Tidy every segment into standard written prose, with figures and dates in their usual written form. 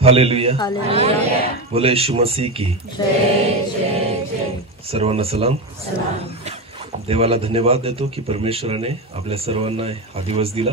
Hallelujah, बोले यीशु मसीह की सर्वांना सलाम. देवाला धन्यवाद देतो की परमेश्वराने आपल्या सर्वांना हा दिवस दिला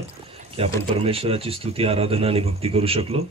की आपण परमेश्वराची स्तुती, आराधना आणि भक्ती करू शकलो.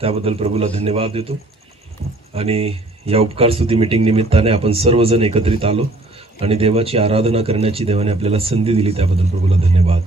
त्याबद्दल प्रभूला धन्यवाद देतो. आणि या उपकार स्तुती मीटिंग निमित्ताने आपण सर्वजण एकत्रित आलो आणि देवाची आराधना करण्याची देवाने आपल्याला संधी दिली, त्याबद्दल प्रभूला धन्यवाद.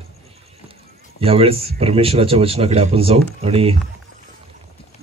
यावेळेस परमेश्वराच्या वचनाकडे आपण जाऊ आणि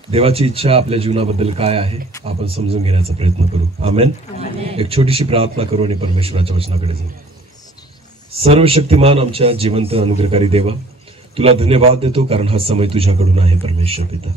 देवाची इच्छा आपल्या जीवनाबद्दल काय आहे आपण समजून घेण्याचा प्रयत्न करू. आमेन. एक छोटीशी प्रार्थना करू आणि परमेश्वराच्या वचनाकडे जाऊ. सर्वशक्तिमान आमच्या जिवंत अनुग्रहकारी देवा, तुला धन्यवाद देतो कारण हा समय तुझ्याकडून आहे. परमेश्वर पिता,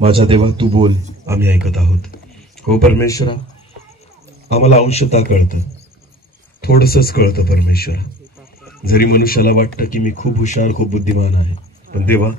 माझ्या देवा तू बोल, आम्ही ऐकत आहोत. हो परमेश्वरा, आम्हाला अंशतः कळतं, थोडंसंच कळतं परमेश्वरा. जरी मनुष्याला वाटतं की मी खूप हुशार, खूप बुद्धिमान आहे, पण देवा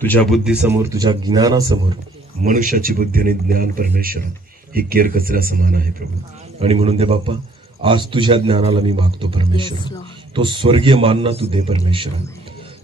तुझ्या बुद्धीसमोर, तुझ्या ज्ञानासमोर मनुष्याची बुद्धी आणि ज्ञान परमेश्वरा ही केर कचऱ्या समान आहे प्रभू. आणि म्हणून दे बाप्पा, आज तुझ्या ज्ञानाला मी मागतो परमेश्वरा, तो स्वर्गीय मानना तू दे परमेश्वरा.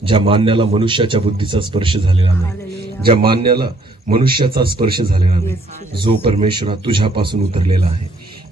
ज्या मान्याला मनुष्याच्या बुद्धीचा स्पर्श झालेला नाही, ज्या मान्याला मनुष्याचा स्पर्श झालेला नाही, जो परमेश्वरा तुझ्यापासून उतरलेला आहे,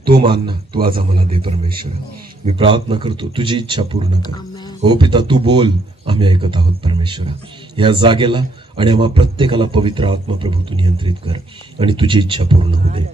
तो मानना तू आज आम्हाला दे परमेश्वरा. मी प्रार्थना करतो, तुझी इच्छा पूर्ण कर. हो पिता, तू बोल, आम्ही ऐकत आहोत परमेश्वरा. या जागेला आणि आम्हा प्रत्येकाला पवित्र आत्मा प्रभू तू नियंत्रित कर आणि तुझी इच्छा पूर्ण होऊ दे.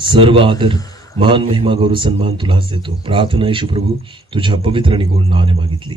सर्व आदर, मान, महिमा, गौरव, सन्मान तुलाच देतो. प्रार्थना येशू प्रभू तुझ्या पवित्र आणि गोड नावाने मागितली,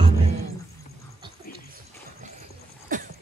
आमेन.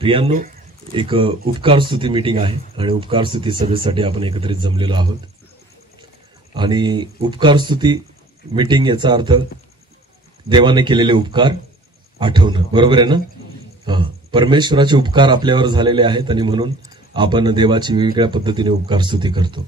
प्रियांनो, एक उपकार स्तुती मीटिंग आहे आणि उपकार स्तुती सभेसाठी आपण एकत्रित जमलेलो आहोत. आणि उपकार स्तुती मीटिंग याचा अर्थ देवाने केलेले उपकार आठवणं, बरोबर आहे ना? परमेश्वराचे उपकार आपल्यावर झालेले आहेत आणि म्हणून आपण देवाची वेगवेगळ्या पद्धतीने उपकार स्तुती करतो.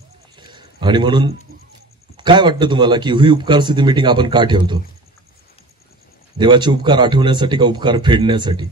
आणि म्हणून काय वाटतं तुम्हाला की ही उपकार स्तुती मीटिंग आपण का ठेवतो? देवाचे उपकार आठवण्यासाठी का उपकार फेडण्यासाठी?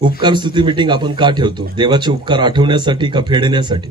उपकार स्तुती मीटिंग आपण का ठेवतो? देवाचे उपकार आठवण्यासाठी का फेडण्यासाठी?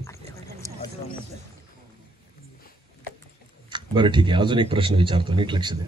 बरं, ठीक आहे. अजून एक प्रश्न विचारतो, नीट लक्ष द्या.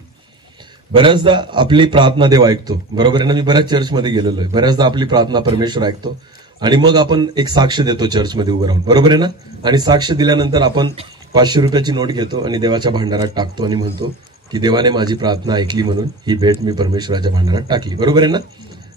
बऱ्याचदा आपली प्रार्थना देव ऐकतो, बरोबर आहे ना? मी बऱ्याच चर्चमध्ये गेलेलो आहे. बऱ्याचदा आपली प्रार्थना परमेश्वर ऐकतो आणि मग आपण एक साक्ष देतो चर्चमध्ये उभं राहून, बरोबर आहे ना? आणि साक्ष दिल्यानंतर आपण 500 रुपयाची नोट घेतो आणि देवाच्या भांडारात टाकतो आणि म्हणतो की देवाने माझी प्रार्थना ऐकली म्हणून ही भेट मी परमेश्वराच्या भांडारात टाकली, बरोबर आहे ना?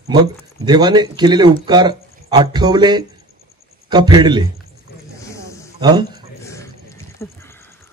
मग देवाने केलेले उपकार आठवले का फेडले?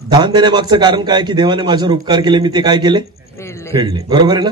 दान देण्यामागचं कारण काय? की देवाने माझ्यावर उपकार केले, मी ते काय केले? फेडले, बरोबर आहे ना?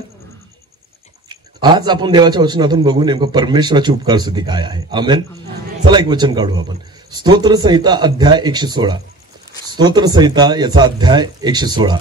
आज आपण देवाच्या वचनातून बघू नेमकं परमेश्वराची उपकार स्तुती काय आहे. आमेन. चला एक वचन काढू आपण. स्तोत्र संहिता अध्याय 116. स्तोत्र संहिता याचा अध्याय 116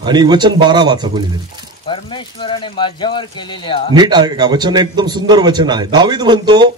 आणि वचन 12 वाचा कोणीतरी. परमेश्वराने माझ्यावर केलेल्या, नीट आहे का? वचन एकदम सुंदर वचन आहे. दावीद म्हणतो,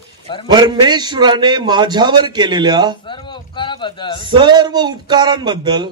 परमेश्वराने माझ्यावर केलेल्या सर्व उपकारांबद्दल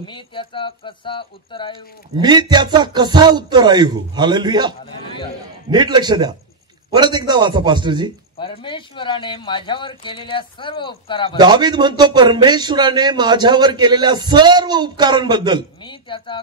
मी त्याचा कसा उत्तरायू हो. हालेलुया. नीट लक्ष द्या. परत एकदा वाचा पास्टरजी. परमेश्वराने माझ्यावर केलेल्या सर्व उपकाराबद्दल, दावीद म्हणतो परमेश्वराने माझ्यावर केलेल्या सर्व उपकारांबद्दल मी त्याचा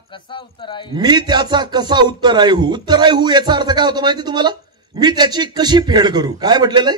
कसा उत्तरायू. उत्तरायू याचा अर्थ काय होतो माहिती तुम्हाला? मी त्याची कशी फेड करू. काय म्हटलेलं आहे?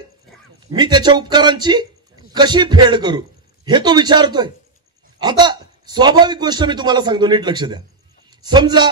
मी त्याच्या उपकारांची कशी फेड करू हे तो विचारतोय. आता स्वाभाविक गोष्ट मी तुम्हाला सांगतो, नीट लक्ष द्या. समजा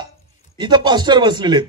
इथं पास्टर बसलेले आहेत.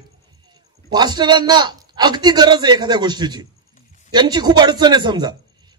पास्टरांना अगदी गरज आहे एखाद्या गोष्टीची, त्यांची खूप अडचण आहे समजा,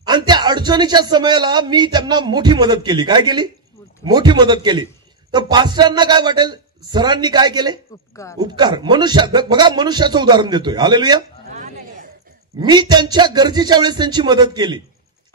आणि त्या अडचणीच्या समयाला मी त्यांना मोठी मदत केली. काय केली? मोठी मदत केली. तर पास्टरांना काय वाटेल? सरांनी काय केले? उपकार. बघा, मनुष्याचं उदाहरण देतोय. हालेलुया. मी त्यांच्या गरजेच्या वेळेस त्यांची मदत केली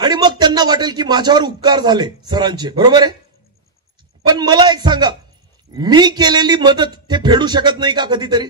आणि मग त्यांना वाटेल की माझ्यावर उपकार झाले सरांचे, बरोबर आहे? पण मला एक सांगा, मी केलेली मदत ते फेडू शकत नाही का? कधीतरी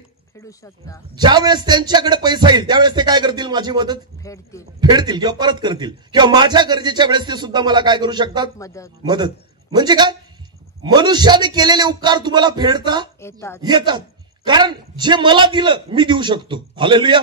ज्या वेळेस त्यांच्याकडे पैसा येईल त्यावेळेस ते काय करतील? माझी मदत फेडतील किंवा परत करतील, किंवा माझ्या गरजेच्या वेळेस ते सुद्धा मला काय करू शकतात? मदत. म्हणजे काय? मनुष्याने केलेले उपकार तुम्हाला फेडता येतात, कारण जे मला दिलं मी देऊ शकतो. हालेलुया.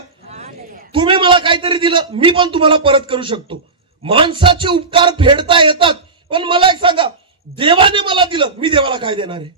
तुम्ही मला काहीतरी दिलं, मी पण तुम्हाला परत करू शकतो. माणसाचे उपकार फेडता येतात. पण मला एक सांगा, देवाने मला दिलं, मी देवाला काय देणार आहे?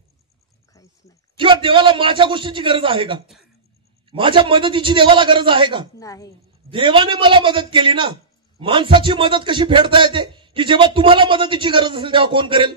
किंवा देवाला माझ्या गोष्टीची गरज आहे का? माझ्या मदतीची देवाला गरज आहे का? देवाने मला मदत केली ना, माणसाची मदत कशी फेडता येते की जेव्हा तुम्हाला मदतीची गरज असेल तेव्हा कोण करेल?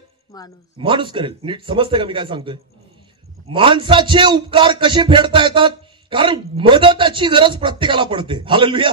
माणूस करेल. नीट समजतंय का मी काय सांगतोय? माणसाचे उपकार कसे फेडता येतात? कारण मदताची गरज प्रत्येकाला पडते. हालेलुया.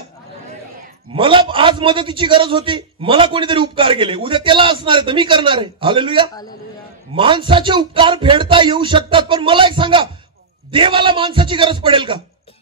मला आज मदतीची गरज होती, मला कोणीतरी उपकार केले, उद्या त्याला असणार आहे तर मी करणार आहे. हालेलुया. माणसाचे उपकार फेडता येऊ शकतात, पण मला एक सांगा, देवाला माणसाची गरज पडेल का?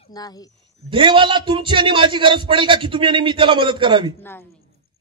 नाही. देवाला तुमची आणि माझी गरज पडेल का की तुम्ही आणि मी त्याला मदत करावी?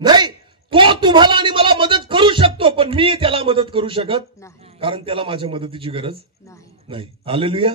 नाही. तो तुम्हाला आणि मला मदत करू शकतो, पण मी त्याला मदत करू शकत नाही, कारण त्याला माझ्या मदतीची गरज नाही. हालेलुया.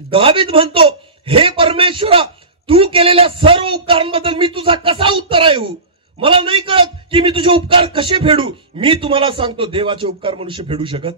दावीद म्हणतो, हे परमेश्वरा, तू केलेल्या सर्व उपकारांबद्दल मी तुझा कसा उत्तराई होऊ? मला नाही कळत की मी तुझे उपकार कसे फेडू. मी तुम्हाला सांगतो, देवाचे उपकार मनुष्य फेडू शकत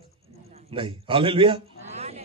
नाही. हालेलुया.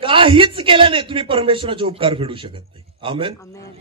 काहीच केल्याने तुम्ही परमेश्वराचे उपकार फेडू शकत नाही. आमेन.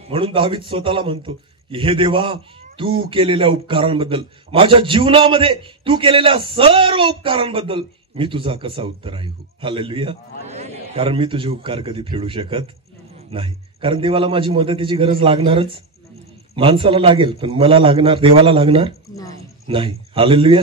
म्हणून दावीद स्वतःला म्हणतो की हे देवा, तू केलेल्या उपकारांबद्दल, माझ्या जीवनामध्ये तू केलेल्या सर्व उपकारांबद्दल मी तुझा कसा उत्तराई होऊ. हालेलुया. कारण मी तुझे उपकार कधी फेडू शकत नाही. कारण देवाला माझी मदतीची गरज लागणारच. माणसाला लागेल, पण मला लागणार, देवाला लागणार नाही. हालेलुया.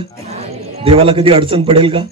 देवाला कधी अडचण पडेल का?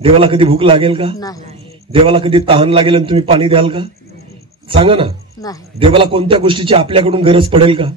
देवाला कधी भूक लागेल का? देवाला कधी तहान लागेल आणि तुम्ही पाणी द्याल का? सांगा ना. देवाला कोणत्या गोष्टीची आपल्याकडून गरज पडेल का?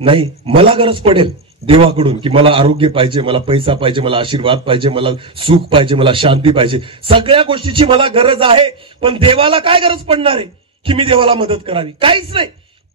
नाही. मला गरज पडेल देवाकडून की मला आरोग्य पाहिजे, मला पैसा पाहिजे, मला आशीर्वाद पाहिजे, मला सुख पाहिजे, मला शांती पाहिजे. सगळ्या गोष्टीची मला गरज आहे, पण देवाला काय गरज पडणार आहे की मी देवाला मदत करावी? काहीच नाही.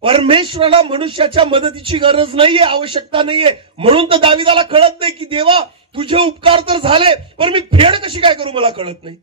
परमेश्वराला मनुष्याच्या मदतीची गरज नाहीये, आवश्यकता नाहीये. म्हणून तर दावीदाला कळत नाही की देवा, तुझे उपकार तर झाले, पण मी फेड कशी काय करू मला कळत नाही.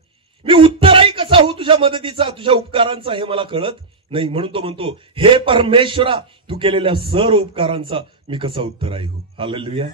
मी उत्तराई कसा होऊ तुझ्या मदतीचा, तुझ्या उपकारांचा, हे मला कळत नाही. म्हणून तो म्हणतो, हे परमेश्वरा, तू केलेल्या सर्व उपकारांचा मी कसा उत्तराई होऊ. हालेलुया.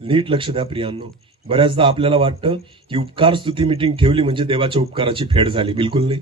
नीट लक्ष द्या प्रियांनो. बऱ्याचदा आपल्याला वाटतं की उपकार स्तुती मीटिंग ठेवली म्हणजे देवाच्या उपकाराची फेड झाली. बिलकुल नाही,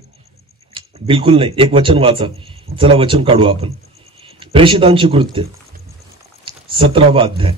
बिलकुल नाही. एक वचन वाचा. चला वचन काढू आपण. प्रेषितांची कृत्य 17वा अध्याय.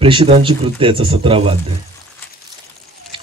प्रेषितांची कृत्य याचा 17वा अध्याय,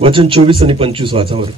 वचन 24 आणि 25 वाचावर.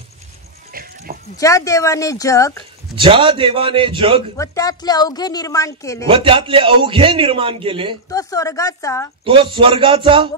ज्या देवाने जग व त्यातले अवघे निर्माण केले, तो स्वर्गाचा व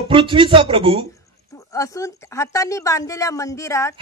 पृथ्वीचा प्रभू असून हाताने बांधलेल्या मंदिरात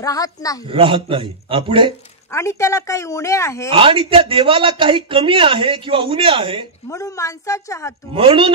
राहत नाही. पुढे. आणि त्याला काही उणे आहे, आणि त्या देवाला काही कमी आहे किंवा उणे आहे, म्हणून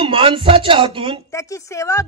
माणसाच्या हातून त्याची सेवा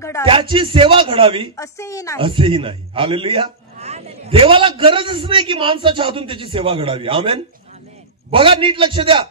घडावी असेही नाही. हालेलुया. देवाला गरजच नाही की माणसाच्या हातून त्याची सेवा घडावी. आमेन. बघा, नीट लक्ष द्या.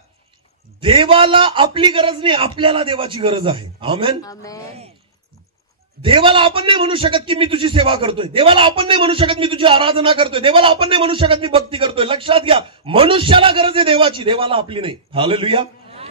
देवाला आपली गरज नाही, आपल्याला देवाची गरज आहे. आमेन. देवाला आपण नाही म्हणू शकत की मी तुझी सेवा करतोय. देवाला आपण नाही म्हणू शकत मी तुझी आराधना करतोय. देवाला आपण नाही म्हणू शकत मी भक्ती करतोय. लक्षात घ्या, मनुष्याला गरज आहे देवाची, देवाला आपली नाही. हालेलुया.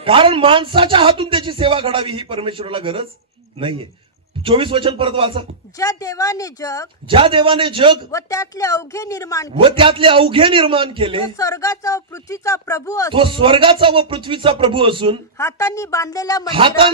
कारण माणसाच्या हातून त्याची सेवा घडावी ही परमेश्वराला गरज नाहीये. 24 वचन परत वाचा. ज्या देवाने जग व त्यातले अवघे निर्माण केले, तो स्वर्गाचा व पृथ्वीचा प्रभू असून हाताने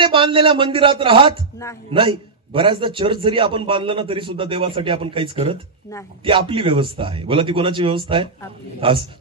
बांधलेल्या मंदिरात राहत नाही. बऱ्याचदा चर्च जरी आपण बांधलं ना तरी सुद्धा देवासाठी आपण काहीच करत नाही. ती आपली व्यवस्था आहे. बोला, ती कोणाची व्यवस्था आहे?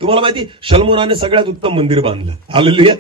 तुम्हाला माहिती, शलमोनाने सगळ्यात उत्तम मंदिर बांधलं. हालेलुया.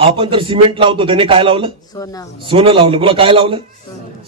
आपण तर सिमेंट लावतो, त्याने काय लावलं? सोनं लावलं. बोला, काय लावलं?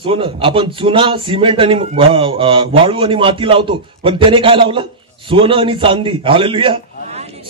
सोनं. आपण चुना, सिमेंट आणि वाळू आणि माती लावतो, पण त्याने काय लावलं? सोनं आणि चांदी. हालेलुया.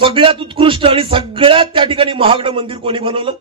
सगळ्यात उत्कृष्ट आणि सगळ्यात त्या ठिकाणी महागडं मंदिर कोणी बनवलं?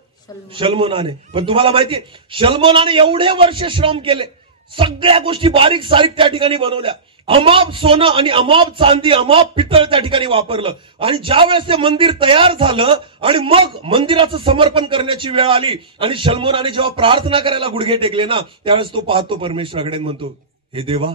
शलमोनाने. पण तुम्हाला माहितीये, शलमोनाने एवढे वर्ष श्रम केले, सगळ्या गोष्टी बारीक सारीक त्या ठिकाणी बनवल्या. अमाप सोनं आणि अमाप चांदी, अमाप पितळ त्या ठिकाणी वापरलं. आणि ज्या वेळेस ते मंदिर तयार झालं आणि मग मंदिराचं समर्पण करण्याची वेळ आली आणि शलमोनाने जेव्हा प्रार्थना करायला गुडघे टेकले ना, त्यावेळेस तो पाहतो परमेश्वराकडे, म्हणतो, हे देवा,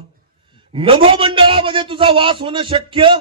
नभोमंडळामध्ये तुझा वास होणं शक्य,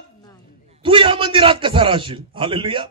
तू या मंदिरात कसा राहशील? हालेलुया.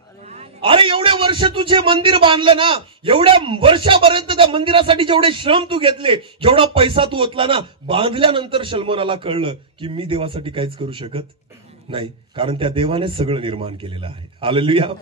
अरे, एवढे वर्ष तुझे मंदिर बांधलं ना, एवढ्या वर्षापर्यंत त्या मंदिरासाठी जेवढे श्रम तू घेतले, जेवढा पैसा तू ओतला ना, बांधल्यानंतर शलमोनाला कळलं की मी देवासाठी काहीच करू शकत नाही, कारण त्या देवाने सगळं निर्माण केलेलं आहे. हालेलुया.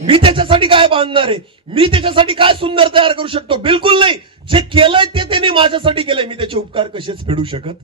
मी त्याच्यासाठी काय बांधणार आहे? मी त्याच्यासाठी काय सुंदर तयार करू शकतो? बिलकुल नाही. जे केलंय ते त्याने माझ्यासाठी केलंय. मी त्याचे उपकार कसेच फेडू शकत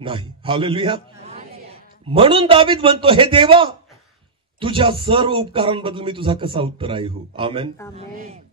नाही. हालेलुया. म्हणून दावीद म्हणतो, हे देवा, तुझ्या सर्व उपकारांबद्दल मी तुझा कसा उत्तराई हो. आमेन.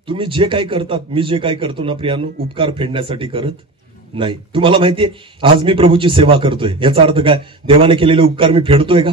तुम्ही जे काही करतात, मी जे काही करतो ना प्रियानो, उपकार फेडण्यासाठी करत नाही. तुम्हाला माहितीये, आज मी प्रभूची सेवा करतोय, याचा अर्थ काय? देवाने केलेले उपकार मी फेडतोय का?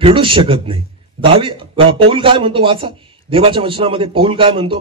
फेडूच शकत नाही. पौल काय म्हणतो, वाचा देवाच्या वचनामध्ये. पौल काय म्हणतो?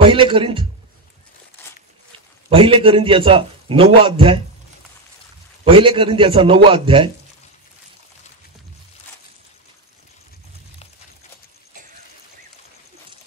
पहिले करिंथ याचा 9वा अध्याय, पहिले करिंथ याचा 9वा अध्याय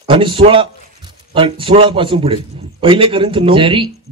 आणि 16 पासून पुढे. पहिले करिंथ 9.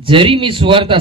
जरी मी सुवार्ता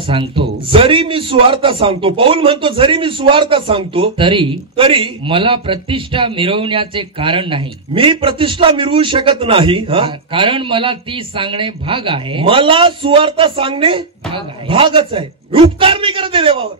सांगतो, पौल म्हणतो, जरी मी सुवार्ता सांगतो तरी मला प्रतिष्ठा मिरवण्याचे कारण नाही. मी प्रतिष्ठा मिरवू शकत नाही, कारण मला ती सांगणे भाग आहे. मला सुवार्ता सांगणे भागच आहे. मी उपकार नाही करत आहे देवावर,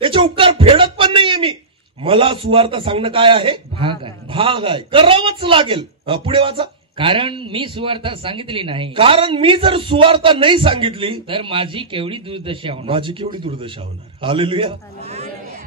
त्याचे उपकार फेडत पण नाहीये मी. मला सुवार्ता सांगणं काय आहे? भाग आहे, करावंच लागेल. पुढे वाचा. कारण मी सुवार्ता सांगितली नाही. कारण मी जर सुवार्ता नाही सांगितली तर माझी केवढी दुर्दशा होणार. हालेलुया.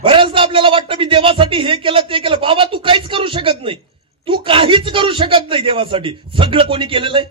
बऱ्याचदा आपल्याला वाटतं मी देवासाठी हे केलं ते केलं. बाबा, तू काहीच करू शकत नाही, तू काहीच करू शकत नाही देवासाठी. सगळं कोणी केलेलं आहे?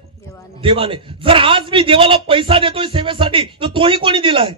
देवाने. जर आज मी देवाला पैसा देतोय सेवेसाठी, तर तोही कोणी दिलाय?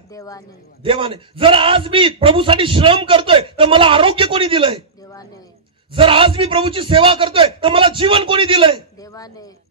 देवाने. जर आज मी प्रभूसाठी श्रम करतोय, तर मला आरोग्य कोणी दिलंय? जर आज मी प्रभूची सेवा करतोय, तर मला जीवन कोणी दिलंय?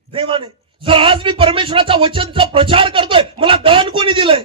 देवाने. जर आज मी परमेश्वराच्या वचनचा प्रचार करतोय, मला दान कोणी दिलंय?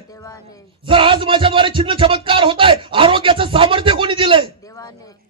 जर आज माझ्याद्वारे चिन्ह चमत्कार होत आहे, आरोग्याचं सामर्थ्य कोणी दिलंय?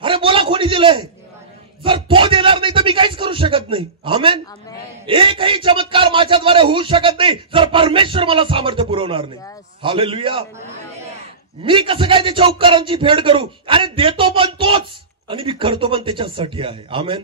अरे बोला, कोणी दिलंय? जर तो देणार नाही तर मी काहीच करू शकत नाही. आमेन. एकही चमत्कार माझ्याद्वारे होऊ शकत नाही जर परमेश्वर मला सामर्थ्य पुरवणार नाही. हालेलुया. मी कसं काय त्याच्या उपकारांची फेड करू? अरे देतो पण तोच आणि मी करतो पण त्याच्यासाठी आहे. आमेन.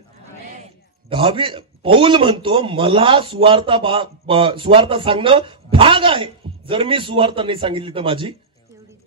पौल म्हणतो, मला सुवार्ता सांगणं भाग आहे. जर मी सुवार्ता नाही सांगितली तर माझी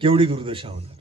केवढी दुर्दशा होणार.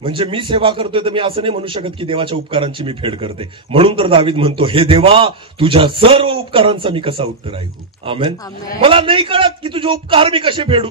म्हणजे मी सेवा करतोय तर मी असं नाही म्हणू शकत की देवाच्या उपकारांची मी फेड करते. म्हणून तर दावीद म्हणतो, हे देवा, तुझ्या सर्व उपकारांचा मी कसा उत्तराई हो. आमेन. मला नाही कळत की तुझे उपकार मी कसे फेडू.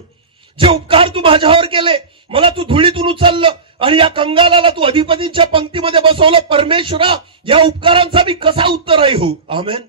जे उपकार तू माझ्यावर केले, मला तू धुळीतून उचललं आणि या कंगालाला तू अधिपतींच्या पंक्तीमध्ये बसवलं. परमेश्वरा, या उपकारांचा मी कसा उत्तराई हो. आमेन.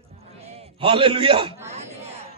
हालेलुया.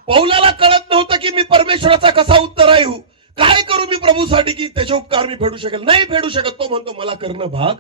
पौलाला कळत नव्हतं की मी परमेश्वराचा कसा उत्तराई हो. काय करू मी प्रभूसाठी की त्याचे उपकार मी फेडू शकेल? नाही फेडू शकत. तो म्हणतो, मला करणं भाग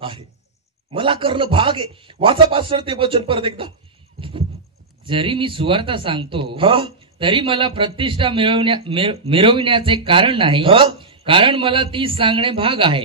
आहे. मला करणं भाग आहे. वाचा पास्टर ते वचन परत एकदा. जरी मी सुवार्ता सांगतो तरी मला प्रतिष्ठा मिरविण्याचे कारण नाही. कारण मला ती सांगणे भाग आहे.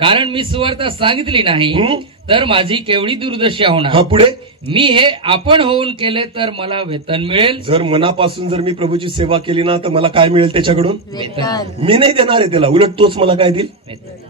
कारण मी सुवार्ता सांगितली नाही तर माझी केवढी दुर्दशा होणार. पुढे. मी हे आपण होऊन केले तर मला वेतन मिळेल. जर मनापासून जर मी प्रभूची सेवा केली ना तर मला काय मिळेल त्याच्याकडून? वेतन. मी नाही देणार आहे त्याला, उलट तोच मला काय देईल?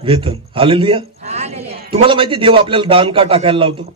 वेतन. हालेलुया. तुम्हाला माहिती देव आपल्याला दान का टाकायला लावतो?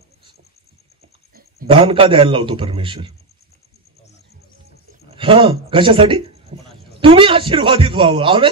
दान का द्यायला लावतो परमेश्वर? कशासाठी? तुम्ही आशीर्वादित व्हावं. आमेन.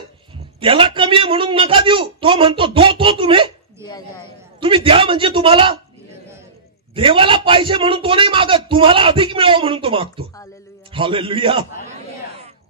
त्याला कमी आहे म्हणून नका देऊ. तो म्हणतो, तो तुम्ही द्या म्हणजे तुम्हाला. देवाला पाहिजे म्हणून तो नाही मागत, तुम्हाला अधिक मिळावं म्हणून तो मागतो. हालेलुया.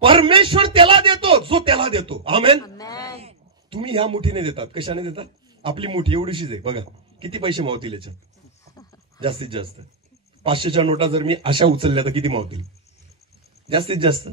परमेश्वर त्याला देतो जो त्याला देतो. आमेन. तुम्ही ह्या मुठीने देतात. कशाने देतात? आपली मुठी एवढीशीच आहे बघा. किती पैसे मावतील याच्यात? जास्तीत जास्त 500च्या नोटा जर मी अशा उचलल्या तर किती मावतील? जास्तीत जास्त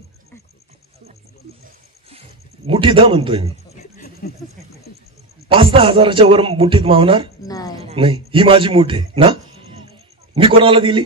मुठी दा म्हणतोय मी. 5-10 हजाराच्या वर मुठीत मावणार नाही. ही माझी मुठ आहे ना. मी कोणाला दिली?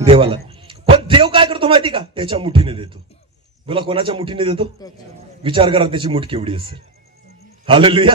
देवाला. पण देव काय करतो माहिती का? त्याच्या मुठीने देतो. बोला, कोणाच्या मुठीने देतो? विचार करा त्याची मुठ केवढी असेल. हालेलुया.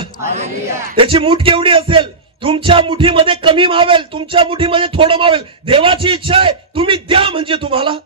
त्याची मुठ केवढी असेल? तुमच्या मुठीमध्ये कमी मावेल, तुमच्या मुठीमध्ये थोडं मावेल. देवाची इच्छा आहे तुम्ही द्या म्हणजे तुम्हाला.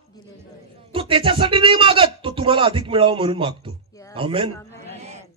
तो त्याच्यासाठी नाही मागत, तो तुम्हाला अधिक मिळावं म्हणून मागतो. आमेन.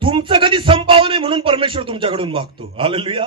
तुमचं कधी संपावं नाही म्हणून परमेश्वर तुमच्याकडून मागतो. हालेलुया.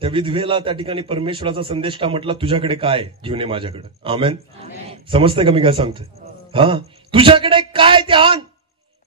त्या विधवेला त्या ठिकाणी परमेश्वराचा संदेश का म्हटला? तुझ्याकडे काय घेऊन ये माझ्याकडे. आमेन. समजतंय का मी काय सांगतोय? तुझ्याकडे काय ते आण.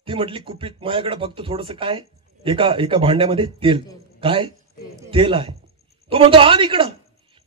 ती म्हटली, कुपीत. माझ्याकडे फक्त थोडस काय, एका भांड्यामध्ये तेल. काय? तेल आहे. तो म्हणतो, आण इकडं.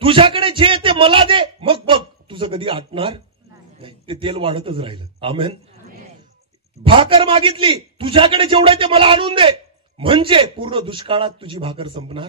तुझ्याकडे जे ते मला दे, मग बघ तुझं कधी आटणार नाही. ते तेल वाढतच राहिलं. आमेन. भाकर मागितली, तुझ्याकडे जेवढं आहे ते मला आणून दे. म्हणजे पूर्ण दुष्काळात तुझी भाकर संपणार,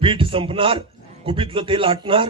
पीठ संपणार, कुपीतलं तेल आटणार.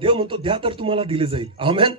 देव म्हणतो द्या तर तुम्हाला दिले जाईल. आमेन.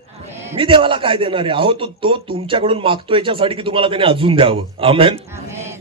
मी देवाला काय देणार आहे? अहो तो तुमच्याकडून मागतो याच्यासाठी की तुम्हाला त्याने अजून द्यावं. आमेन.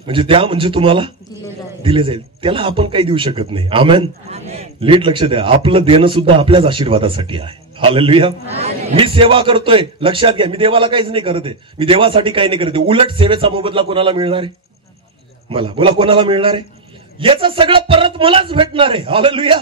म्हणजे द्या म्हणजे तुम्हाला दिले जाईल. त्याला आपण काही देऊ शकत नाही. आमेन. नीट लक्ष द्या, आपलं देणं सुद्धा आपल्याच आशीर्वादासाठी आहे. हालेलुया. मी सेवा करतोय, लक्षात घ्या, मी देवाला काहीच नाही करत आहे. मी देवासाठी काही नाही करत आहे. उलट सेवेचा मोबदला कोणाला मिळणार आहे? मला. बोला, कोणाला मिळणार आहे? याचं सगळं परत मलाच भेटणार आहे. हालेलुया.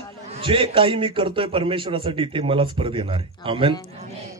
जे काही मी करतोय परमेश्वरासाठी ते मलाच परत येणार आहे. आमेन.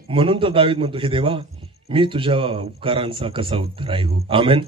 म्हणून तर दावीद म्हणतो, हे देवा, मी तुझ्या उपकारांचा कसा उत्तर ऐकू. आमेन.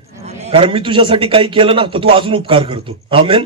कारण मी तुझ्यासाठी काही केलं ना तर तू अजून उपकार करतो. आमेन.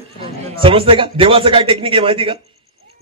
समजतंय का? देवाचं काय टेक्निक आहे माहिती का?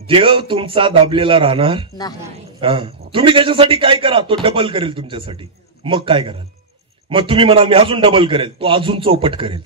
देव तुमचा दाबलेला राहणार नाही. तुम्ही त्याच्यासाठी काय करा, तो डबल करेल तुमच्यासाठी. मग काय कराल? मग तुम्ही म्हणाल मी अजून डबल करेल, तो अजून चौपट करेल.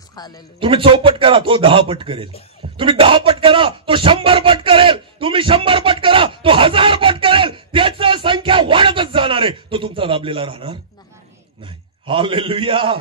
तुम्ही चौपट करा, तो 10 पट करेल. तुम्ही 10 पट करा, तो 100 पट करेल. तुम्ही 100 पट करा, तो 1000 पट करेल. त्याची संख्या वाढतच जाणार आहे. तो तुमचा दाबलेला राहणार नाही. हालेलुया.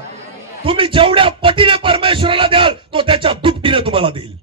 तुम्ही जेवढ्या पटीने परमेश्वराला द्याल तो त्याच्या दुपटीने तुम्हाला देईल.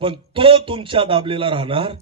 पण तो तुमच्या दाबलेला राहणार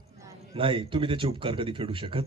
नाही. तुम्ही त्याचे उपकार कधी फेडू शकत.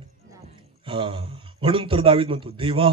म्हणून तर दावीद म्हणतो, देवा,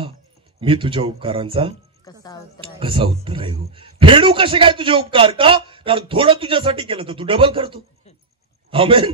मी तुझ्या उपकारांचा कसा उत्तर ऐकू. फेडू कसे काय तुझे उपकार? का? कारण थोडं तुझ्यासाठी केलं तर तू डबल करतो. आमेन.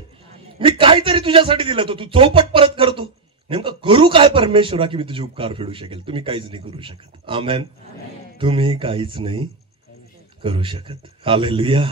मी काहीतरी तुझ्यासाठी दिलं तर तू चौपट परत करतो. नेमकं करू काय परमेश्वरा की मी तुझे उपकार फेडू शकेल? तुम्ही काहीच नाही करू शकत. आमेन. तुम्ही काहीच नाही करू शकत. हालेलुया.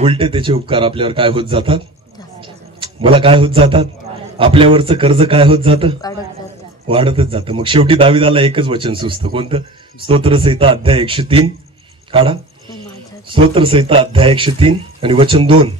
उलटे त्याचे उपकार आपल्यावर काय होत जातात? मला काय होत जातात? आपल्यावरचं कर्ज काय होत जातं? वाढतच जातं. मग शेवटी दावीदाला एकच वचन सुचतं. कोणतं? स्तोत्रसंहिता अध्याय 103 काढा. स्तोत्रसंहिता अध्याय 103 आणि वचन 2.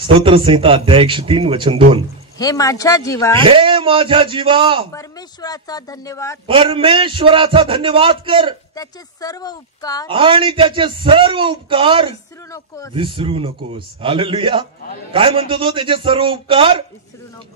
स्तोत्रसंहिता अध्याय 103 वचन 2. हे माझ्या जीवा, हे माझ्या जीवा, परमेश्वराचा धन्यवाद, परमेश्वराचा धन्यवाद कर. त्याचे सर्व उपकार आणि त्याचे सर्व उपकार विसरू नकोस. विसरू नकोस. हालेलुया. काय म्हणतो तो? त्याचे सर्व उपकार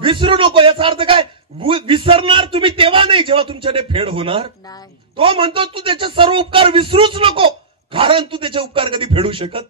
विसरू नको. याचा अर्थ काय? विसरणार तुम्ही तेव्हा नाही जेव्हा तुमच्याने फेड होणार. तो म्हणतो तू त्याचे सर्व उपकार विसरूच नको, कारण तू त्याचे उपकार कधी फेडू शकत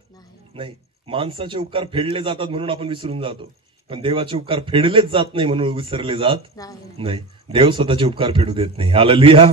नाही. माणसाचे उपकार फेडले जातात म्हणून आपण विसरून जातो, पण देवाचे उपकार फेडलेच जात नाही म्हणून विसरले जात नाही. देव स्वतःचे उपकार फेडू देत नाही. हालेलुया.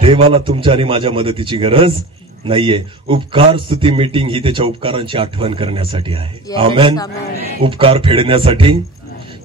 देवाला तुमच्या आणि माझ्या मदतीची गरज नाहीये. उपकार स्तुती मीटिंग ही त्याच्या उपकारांची आठवण करण्यासाठी आहे. आमेन. उपकार फेडण्यासाठी.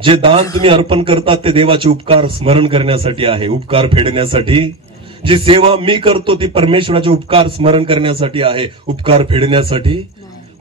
जे दान तुम्ही अर्पण करतात ते देवाचे उपकार स्मरण करण्यासाठी आहे, उपकार फेडण्यासाठी. जी सेवा मी करतो ती परमेश्वराचे उपकार स्मरण करण्यासाठी आहे, उपकार फेडण्यासाठी.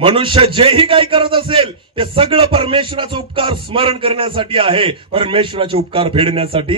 मनुष्य जेही काही करत असेल ते सगळं परमेश्वराचे उपकार स्मरण करण्यासाठी आहे, परमेश्वराचे उपकार फेडण्यासाठी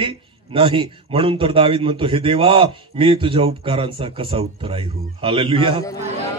नाही. म्हणून तर दावीद म्हणतो, हे देवा, मी तुझ्या उपकारांचा कसा उत्तर ऐकू. हालेलुया.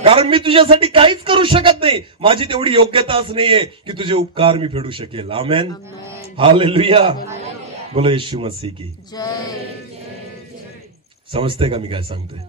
कारण मी तुझ्यासाठी काहीच करू शकत नाही. माझी तेवढी योग्यताच नाहीये की तुझे उपकार मी फेडू शकेल. आमेन. हालेलुया. बोलो येशू मसीह की. समजते का मी काय सांगतोय?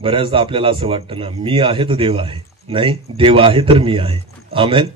बऱ्याचदा आपल्याला असं वाटतं ना, मी आहे तर देव आहे. नाही, देव आहे तर मी आहे. आमेन.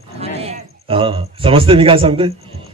समजते मी काय सांगतोय?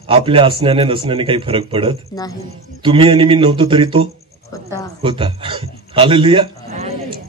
आपल्या असण्याने नसण्याने काही फरक पडत नाही. तुम्ही आणि मी नव्हतो तरी तो होता. हालेलुया.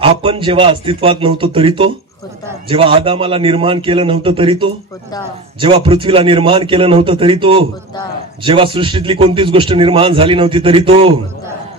आपण जेव्हा अस्तित्वात नव्हतो तरी तो होता. जेव्हा आदामाला निर्माण केलं नव्हतं तरी तो होता. जेव्हा पृथ्वीला निर्माण केलं नव्हतं तरी तो होता. जेव्हा सृष्टीतली कोणतीच गोष्ट निर्माण झाली नव्हती तरी तो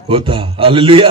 होता. हालेलुया.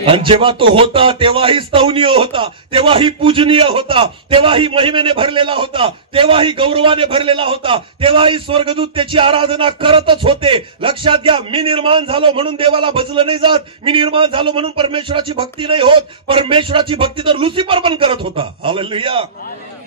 आणि जेव्हा तो होता तेव्हाही स्तवनीय होता, तेव्हाही पूजनीय होता, तेव्हाही महिमेने भरलेला होता, तेव्हाही गौरवाने भरलेला होता, तेव्हाही स्वर्गदूत त्याची आराधना करतच होते. लक्षात घ्या, मी निर्माण झालो म्हणून देवाला भजलं नाही जात. मी निर्माण झालो म्हणून परमेश्वराची भक्ती नाही होत. परमेश्वराची भक्ती तर लुसिफर पण करत होता. हालेलुया.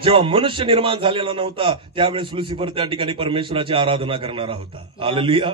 जेव्हा मनुष्य निर्माण झालेला नव्हता त्यावेळेस लुसिफर त्या ठिकाणी परमेश्वराची आराधना करणारा होता. हालेलुया.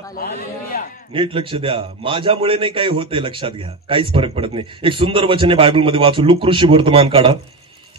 नीट लक्ष द्या. माझ्यामुळे नाही काही होते, लक्षात घ्या, काहीच फरक पडत नाही. एक सुंदर वचन आहे बायबलमध्ये, वाचू. लूक ऋषी वर्तमान काढा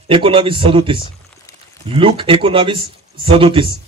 19:37. लूक 19:37.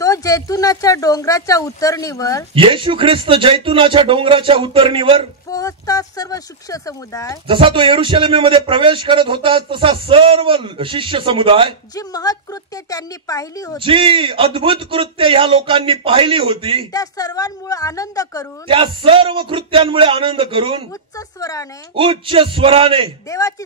तो जैतुनाच्या डोंगराच्या उतरणीवर, येशू ख्रिस्त जैतुनाच्या डोंगराच्या उतरणीवर पोहोचता सर्व शिष्य समुदाय, जसा तो यरुशलेमेमध्ये प्रवेश करत होता तसा सर्व शिष्य समुदाय, जी महत् कृत्य त्यांनी पाहिली होती, जी अद्भुत कृत्य ह्या लोकांनी पाहिली होती, त्या सर्वांमुळे आनंद करून, त्या सर्व कृत्यांमुळे आनंद करून उच्च उच्च स्वराने देवाची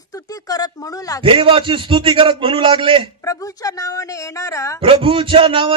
स्तुती करत म्हणू लागले. प्रभूच्या नावाने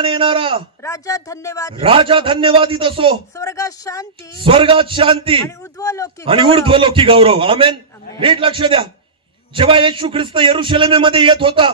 येणारा राजा धन्यवादित असो. स्वर्गात शांती आणि ऊर्ध्वलोकी गौरव. आमेन. नीट लक्ष द्या. जेव्हा येशू ख्रिस्त यरुशलेमेमध्ये येत होता,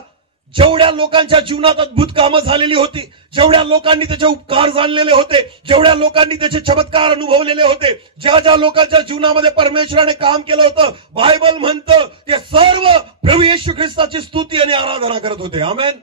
जेवढ्या लोकांच्या जीवनात अद्भुत कामं झालेली होती, जेवढ्या लोकांनी त्याचे उपकार जाणलेले होते, जेवढ्या लोकांनी त्याचे चमत्कार अनुभवलेले होते, ज्या ज्या लोकांच्या जीवनामध्ये परमेश्वराने काम केलं होतं, बायबल म्हणतं ते सर्व प्रभू येशू ख्रिस्ताची स्तुती आणि आराधना करत होते. आमेन.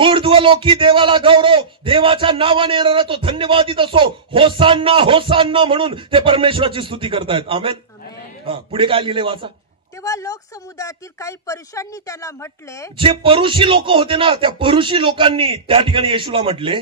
ऊर्ध्वलोकी देवाला गौरव. देवाच्या नावाने येणारा तो धन्यवादित असो. होसान्ना होसान्ना म्हणून ते परमेश्वराची स्तुती करतायत. आमेन. पुढे काय लिहिले वाचा. तेव्हा लोकसमुदायातील काही परुषांनी त्याला म्हटले. जे परुषी लोक होते ना, त्या परुषी लोकांनी त्या ठिकाणी येशूला म्हटले,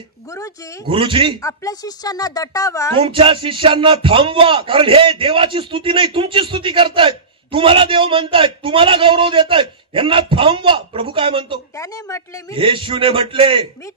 गुरुजी आपल्या शिष्यांना दटावा, तुमच्या शिष्यांना थांबवा, कारण हे देवाची स्तुती नाही, तुमची स्तुती करतायत, तुम्हाला देव म्हणतायत, तुम्हाला गौरव देतायत, यांना थांबवा. प्रभू काय म्हणतो? त्याने म्हटले, येशूने म्हटले, मी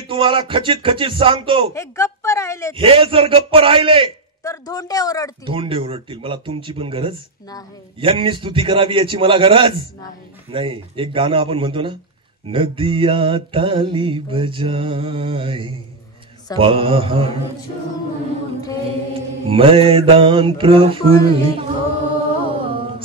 तुम्हाला खचित सांगतो, हे गप्प राहिले, हे जर गप्प राहिले तर धोंडे ओरडतील. मला तुमची पण गरज नाही. यांनी स्तुती करावी याची मला गरज नाही. एक गाणं आपण म्हणतो ना, नदिया ताली बजाए, पहाड़ मैदान प्रफुल्लित,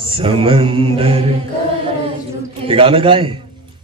समंदर. हे गाणं काय?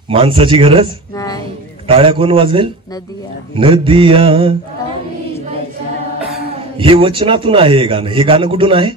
माणसाची गरज नाही. टाळ्या कोण वाजवेल? नदिया. हे वचनातून आहे हे गाणं. हे गाणं कुठून आहे?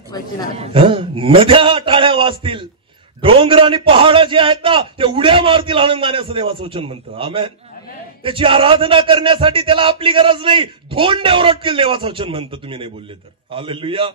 नद्या टाळ्या वाजतील, डोंगर आणि पहाड जे आहेत ना ते उड्या मारतील आनंदाने, असं देवाचं वचन म्हणतं. आमेन. त्याची आराधना करण्यासाठी त्याला आपली गरज नाही, धोंडे ओरडतील, देवाचं वचन म्हणतं. तुम्ही नाही बोलले तर. हालेलुया.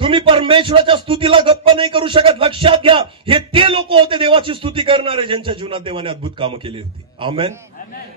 तुम्ही परमेश्वराच्या स्तुतीला गप्प नाही करू शकत. लक्षात घ्या, हे ते लोक होते देवाची स्तुती करणारे, ज्यांच्या जीवनात देवाने अद्भुत कामं केली होती. आमेन.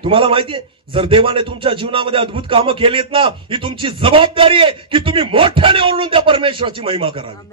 तुम्हाला माहितीये, जर देवाने तुमच्या जीवनामध्ये अद्भुत कामं केलीत ना, ही तुमची जबाबदारी आहे की तुम्ही मोठ्याने ओरडून त्या परमेश्वराची महिमा करावी.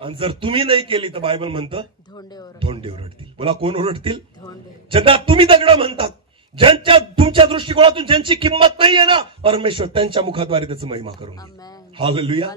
आणि जर तुम्ही नाही केली तर बायबल म्हणतं धोंडे ओरडतील. बोला, कोण ओरडतील? ज्यांना तुम्ही दगड म्हणतात, ज्यांच्या तुमच्या दृष्टिकोनातून ज्यांची किंमत नाहीये ना, परमेश्वर त्यांच्या मुखाद्वारे त्याची महिमा करून घेईल. हालेलुया.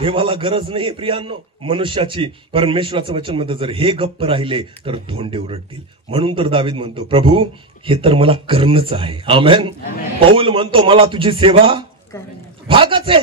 देवाला गरज नाही प्रियांनो मनुष्याची. परमेश्वराचं वचन म्हणतं, जर हे गप्प राहिले तर धोंडे ओरडतील. म्हणून तर दावीद म्हणतो, प्रभू हे तर मला करणंच आहे. आमेन. पौल म्हणतो, मला तुझी सेवा भागच आहे,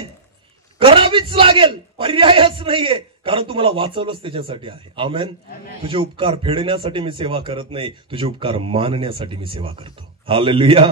करावीच लागेल, पर्यायच नाहीये, कारण तुम्हाला वाचवलंच त्याच्यासाठी आहे. आमेन. तुझे उपकार फेडण्यासाठी मी सेवा करत नाही, तुझे उपकार मानण्यासाठी मी सेवा करतो. हालेलुया.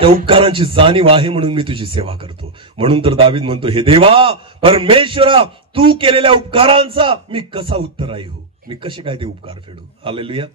त्या उपकारांची जाणीव आहे म्हणून मी तुझी सेवा करतो. म्हणून तर दावीद म्हणतो, हे देवा परमेश्वरा, तू केलेल्या उपकारांचा मी कसा उत्तराई हो, मी कसे काय ते उपकार फेडू. हालेलुया.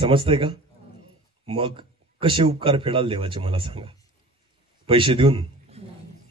समजतंय का? मग कसे उपकार फेडाल देवाचे मला सांगा. पैसे देऊन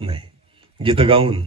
नाही, गीत गाऊन,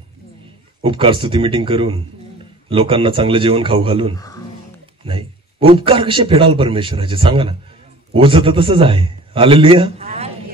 उपकार स्तुती मीटिंग करून, लोकांना चांगलं जेवण खाऊ घालून नाही. उपकार कसे फेडाल परमेश्वराचे सांगा ना. ओझ तर तसंच आहे. हालेलुया.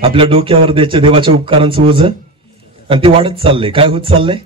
आपल्या डोक्यावर द्यायच्या देवाच्या उपकारांचं ओझ, आणि ते वाढत चाललंय. काय होत चाललंय?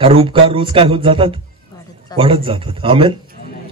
कारण उपकार रोज काय होत जातात? वाढत जातात. आमेन.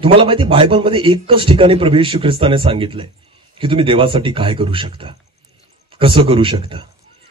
तुम्हाला माहिती, बायबलमध्ये एकच ठिकाणी प्रभू येशू ख्रिस्ताने सांगितलंय की तुम्ही देवासाठी काय करू शकता, कसं करू शकता.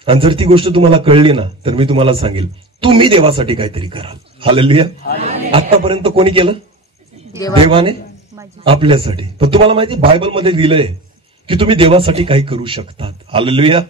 आणि जर ती गोष्ट तुम्हाला कळली ना, तर मी तुम्हाला सांगेल, तुम्ही देवासाठी काहीतरी कराल. हालेलुया. आतापर्यंत कोणी केलं? देवाने आपल्यासाठी. पण तुम्हाला माहिती, बायबलमध्ये दिलंय की तुम्ही देवासाठी काही करू शकतात. हालेलुया.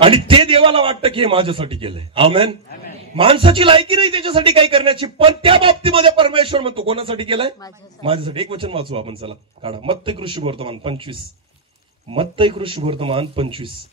आणि ते देवाला वाटतं की हे माझ्यासाठी केलंय. आमेन. माणसाची लायकी नाही त्याच्यासाठी काही करण्याची, पण त्या बाबतीमध्ये परमेश्वर म्हणतो, कोणासाठी केलंय? माझ्यासाठी. एक वचन वाचू आपण, चला काढा. मत्तई शुभवर्तमान 25. मत्तई शुभवर्तमान 25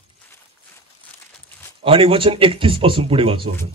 आणि वचन 31 पासून पुढे वाचू आपण.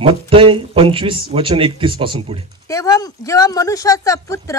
मत्तई 25 वचन 31 पासून पुढे. तेव्हा जेव्हा मनुष्याचा पुत्र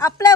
आपल्या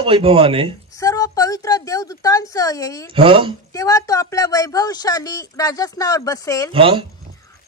वैभवाने सर्व पवित्र देवदूतांसह येईल, तेव्हा तो आपल्या वैभवशाली राजस्थानावर बसेल.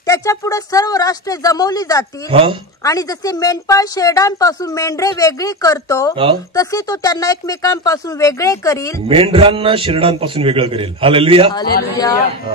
त्याच्या पुढे सर्व राष्ट्रे जमवली जातील, आणि जसे मेंढपाळ शेरडांपासून मेंढरे वेगळी करतो, तसे तो त्यांना एकमेकांपासून वेगळे करील. मेंढरांना शेरडांपासून वेगळं करेल. हालेलुया.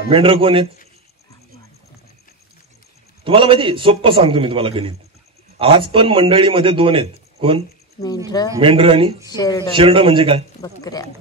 मेंढर कोण आहेत? तुम्हाला माहिती, सोपं सांगतो मी तुम्हाला गणित. आज पण मंडळीमध्ये दोन आहेत. कोण? मेंढर आणि शेरड. म्हणजे काय?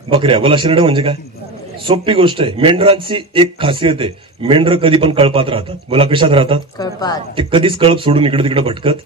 बकऱ्या. बोला, शेरड म्हणजे काय? सोपी गोष्ट आहे. मेंढरांची एक खासियत आहे, मेंढर कधी पण कळपात राहतात. बोला कशात राहतात? कळपात. ते कधीच कळप सोडून इकडे तिकडे भटकत.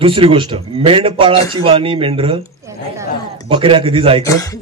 दुसरी गोष्ट, मेंढपाळाची वाणी मेंढर, बकऱ्या कधीच ऐकत.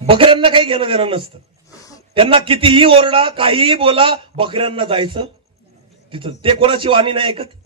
बकऱ्यांना काही घेणं देणं नसतं. त्यांना कितीही ओरडा, काहीही बोला, बकऱ्यांना जायचं तिथं. ते कोणाची वाणी नाही ऐकत.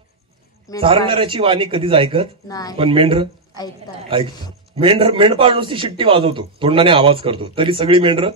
चारणाऱ्याची वाणी कधीच ऐकत, पण मेंढर ऐकतात. मेंढपाळ नुसती शिट्टी वाजवतो, तोंडाने आवाज करतो, तरी सगळी मेंढर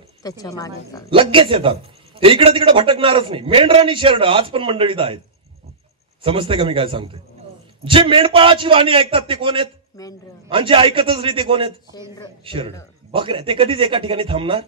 लगेच येतात. ते इकडे तिकडे भटकणारच नाही. मेंढर आणि शेरड आज पण मंडळीत आहेत. समजते का मी काय सांगतोय? जे मेंढपाळाची वाणी ऐकतात ते कोण आहेत, आणि जे ऐकतच नाही ते कोण आहेत? शेरड. बकऱ्या ते कधीच एका ठिकाणी थांबणार.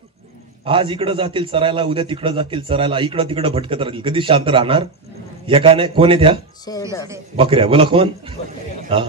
आज इकडे जातील चरायला, उद्या तिकडे जातील चरायला, इकडं तिकडे भटकत राहतील, कधीच शांत राहणार या काय नाही. कोण आहेत ह्या? बकऱ्या. बोला कोण? हा,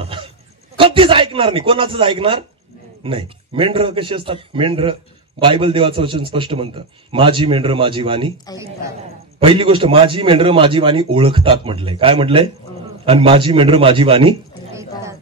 कधीच ऐकणार नाही, कोणाचंच ऐकणार नाही. मेंढर कशी असतात? मेंढर, बायबल देवाचं वचन स्पष्ट म्हणतं, माझी मेंढर माझी वाणी. पहिली गोष्ट, माझी मेंढर माझी वाणी ओळखतात म्हटलंय. काय म्हटलंय? आणि माझी मेंढर माझी वाणी.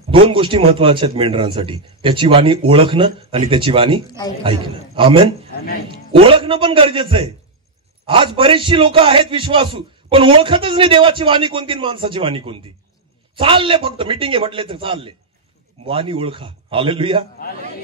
दोन गोष्टी महत्वाच्या आहेत मेंढरांसाठी, त्याची वाणी ओळखणं आणि त्याची वाणी ऐकणं. आमेन. ओळखणं पण गरजेचं आहे. आज बरेचशी लोक आहेत विश्वासू, पण ओळखतच नाही देवाची वाणी कोणती, माणसाची वाणी कोणती. चालले फक्त मीटिंग आहे म्हटले तर चालले, वाणी ओळखा. हालेलुया.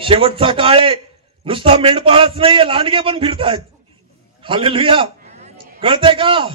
शेवटचा काळ आहे, नुसता मेंढपाळच नाहीये, लांडगे पण फिरतायत. हालेलुया. कळतंय का?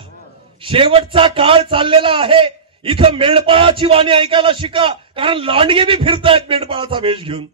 शेवटचा काळ चाललेला आहे. इथं मेंढपाळाची वाणी ऐकायला शिका, कारण लांडगे बी फिरतायत मेंढपाळाचा वेश घेऊन,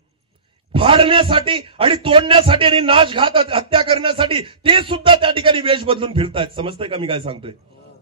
फाडण्यासाठी आणि तोडण्यासाठी आणि नाशघात हत्या करण्यासाठी ते सुद्धा त्या ठिकाणी वेश बदलून फिरतायत. समजतंय का मी काय सांगतोय?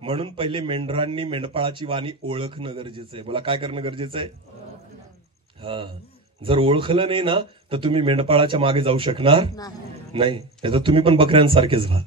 म्हणून पहिले मेंढरांनी मेंढपाळाची वाणी ओळखणं गरजेचं आहे. बोला काय करणं गरजेचं आहे? हा, जर ओळखलं नाही ना तर तुम्ही मेंढपाळाच्या मागे जाऊ शकणार नाही, तर तुम्ही पण बकऱ्यांसारखेच व्हा.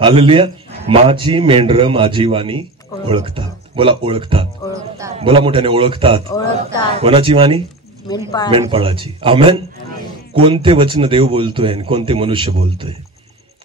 हालेलुया. माझी मेंढर माझी वाणी ओळखतात. बोला ओळखतात. बोला मोठ्याने ओळखतात. कोणाची वाणी? मेंढपाळाची. आमेन. कोणते वचन देव बोलतोय आणि कोणते मनुष्य बोलतोय,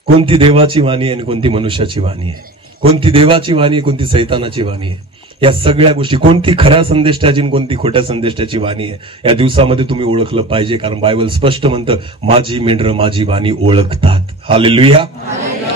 कोणती देवाची वाणी आहे आणि कोणती मनुष्याची वाणी आहे, कोणती देवाची वाणी आहे कोणती सैतानाची वाणी आहे, या सगळ्या गोष्टी, कोणती खऱ्या संदेष्टाची आणि कोणती खोट्या संदेष्टाची वाणी आहे, या दिवसामध्ये तुम्ही ओळखलं पाहिजे. कारण बायबल स्पष्ट म्हणतं, माझी मेंढर माझी वाणी ओळखतात. हालेलुया.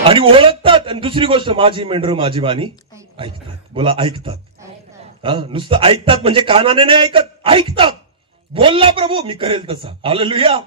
आणि ओळखतात. आणि दुसरी गोष्ट, माझी मेंढर माझी वाणी ऐकतात. बोला ऐकतात. हा, नुसतं ऐकतात म्हणजे कानाने नाही ऐकत, ऐकतात. बोलला प्रभू मी करेल तसा. हालेलुया.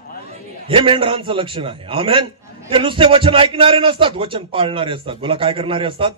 हे मेंढरांचं लक्षण आहे. आमेन. ते नुसते वचन ऐकणारे नसतात, वचन पाळणारे असतात. बोला काय करणारे असतात?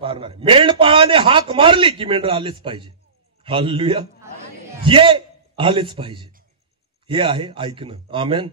पाळणारे. मेंढपाळाने हाक मारली की मेंढर आलेच पाहिजे. हालेलुया. हे आलेच पाहिजे. हे आहे ऐकणं. आमेन.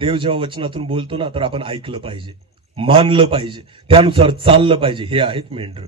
देव जेव्हा वचनातून बोलतो ना तर आपण ऐकलं पाहिजे, मानलं पाहिजे, त्यानुसार चाललं पाहिजे. हे आहेत मेंढर.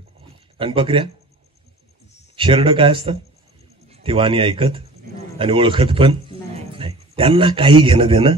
आणि बकऱ्या, शेरड काय असतात? ते वाणी ऐकत आणि ओळखत पण नाही. त्यांना काही घेणं देणं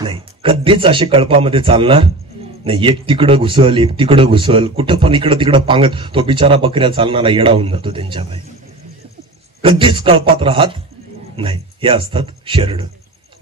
नाही. कधीच असे कळपामध्ये चालणार नाही. एक तिकडं घुसल, एक तिकडं घुसल, कुठं पण इकडं तिकडं पांगत तो बिचारा बकऱ्या चालणारा येडा होऊन जातो त्यांच्या पाय. कधीच कळपात राहत नाही. हे असतात शेरड.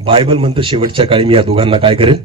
बायबल म्हणतं शेवटच्या काळी मी या दोघांना काय करेल?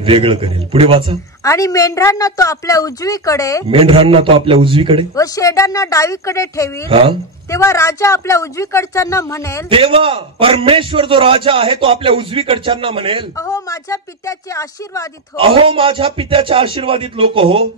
वेगळं करेल. पुढे वाचा. आणि मेंढरांना तो आपल्या उजवीकडे, मेंढरांना तो आपल्या उजवीकडे व शेडांना डावीकडे ठेवील. तेव्हा राजा आपल्या उजवीकडच्यांना म्हणेल, तेव्हा परमेश्वर जो राजा आहे तो आपल्या उजवीकडच्यांना म्हणेल, अहो माझ्या पित्याचे आशीर्वादित हो, अहो माझ्या पित्याच्या आशीर्वादित लोक हो.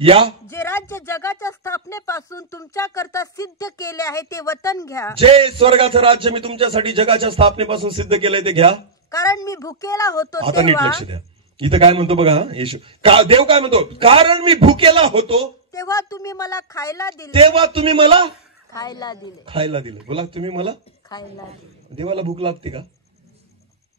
या जे राज्य जगाच्या स्थापनेपासून तुमच्याकरता सिद्ध केले आहे ते वतन घ्या. जे स्वर्गाचं राज्य मी तुमच्यासाठी जगाच्या स्थापनेपासून सिद्ध केलंय ते घ्या. कारण मी भुकेला होतो. आता नीट लक्ष द्या. इथं काय म्हणतो बघा येशू. देव काय म्हणतो? कारण मी भुकेला होतो तेव्हा तुम्ही मला खायला दिले. तेव्हा तुम्ही मला खायला दिले. खायला दिले. बोला तुम्ही मला खायला दिले. देवाला भूक लागते का?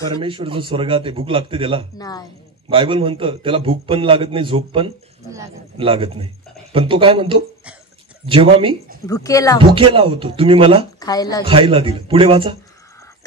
परमेश्वर जो स्वर्गात आहे भूक लागते त्याला? नाही. बायबल म्हणतं त्याला भूक पण लागत नाही, झोप पण लागत नाही. पण तो काय म्हणतो? जेव्हा मी भुकेला होतो तुम्ही मला खायला दिलं. पुढे वाचा.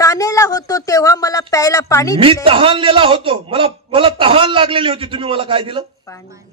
तानेला होतो तेव्हा मला प्यायला पाणी मी तहानलेला होतो, मला तहान लागलेली होती, तुम्ही मला काय दिलं?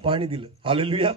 पाणी दिलं. हालेलुया.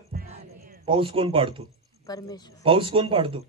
पाऊस कोण पाडतो? परमेश्वर. पाऊस कोण पाडतो?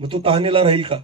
मग तो तहानेला राहील का?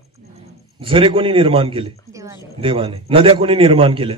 झरे कोणी निर्माण केले? देवाने. नद्या कोणी निर्माण केल्या?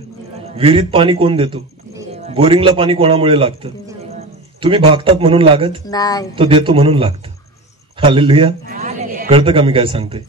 विहिरीत पाणी कोण देतो? बोरिंगला पाणी कोणामुळे लागतं? तुम्ही भागतात म्हणून लागत नाही, तो देतो म्हणून लागतं. हालेलुया. कळतं का मी काय सांगतोय?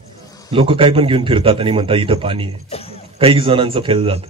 लोक काही पण घेऊन फिरतात आणि म्हणतात इथं पाणी आहे. काही जणांचं फेल जात,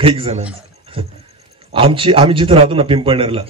काही जणांचं. आम्ही जिथे राहतो ना पिंपळनेरला,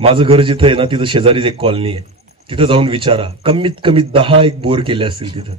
माझं घर जिथं आहे ना तिथं शेजारीच एक कॉलनी आहे. तिथं जाऊन विचारा, कमीत कमी 10 एक बोर केले असतील तिथं.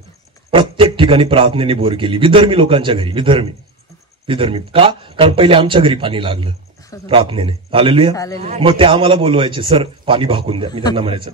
प्रत्येक ठिकाणी प्रार्थनेने बोर केली, विधर्मी लोकांच्या घरी. विधर्मी का? कारण पहिले आमच्या घरी पाणी लागलं प्रार्थनेने. हालेलुया. मग ते आम्हाला बोलवायचे, सर पाणी भाकून द्या. मी त्यांना म्हणायचं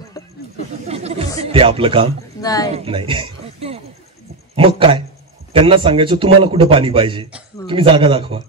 ते आपलं काम नाही. मग काय त्यांना सांगायचं, तुम्हाला कुठं पाणी पाहिजे तुम्ही जागा दाखवा.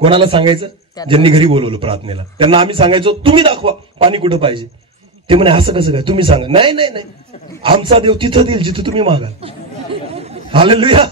कोणाला सांगायचं? ज्यांनी घरी बोलवलं प्रार्थनेला त्यांना आम्ही सांगायचो तुम्ही दाखवा पाणी कुठं पाहिजे. ते म्हणे असं कसं काय, तुम्ही सांगा. नाही नाही नाही, आमचा देव तिथं देईल जिथं तुम्ही मागाल. हालेलुया.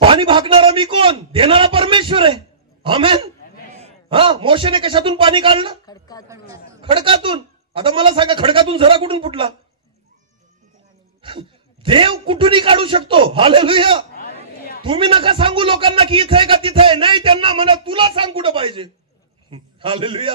पाणी भागणारा मी कोण? देणारा परमेश्वर आहे. आमेन. हा, मोशेने कशातून पाणी काढलं? खडकातून. आता मला सांगा, खडकातून झरा कुठून फुटला? देव कुठूनही काढू शकतो. हालेलुया. तुम्ही नका सांगू लोकांना की इथं आहे का तिथं आहे. नाही, त्यांना म्हणा तुला सांग कुठं पाहिजे. हालेलुया.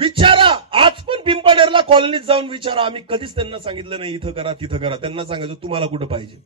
विचारा. आज पण पिंपळनेरला कॉलनीत जाऊन विचारा. आम्ही कधीच त्यांना सांगितलं नाही इथं करा तिथं करा. त्यांना सांगायचं तुम्हाला कुठं पाहिजे.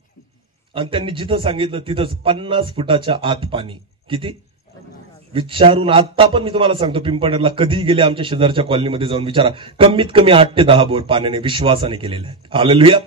आणि त्यांनी जिथं सांगितलं तिथंच 50 फुटाच्या आत पाणी. किती? विचारून. आता पण मी तुम्हाला सांगतो, पिंपळनेरला कधी गेले आमच्या शेजारच्या कॉलनीमध्ये जाऊन विचारा, कमीत कमी 8 ते 10 बोर पाण्याने विश्वासाने केलेले आहेत. हालेलुया.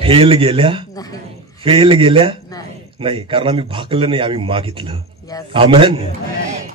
फेल गेल्या नाही, कारण आम्ही भाकलं नाही, आम्ही मागितलं. आमेन.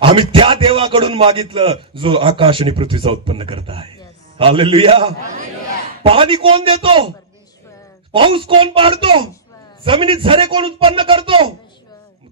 आम्ही त्या देवाकडून मागितलं जो आकाश आणि पृथ्वीचा उत्पन्न करता आहे. हालेलुया. पाणी कोण देतो? पाऊस कोण पाडतो? जमिनीत झरे कोण उत्पन्न करतो?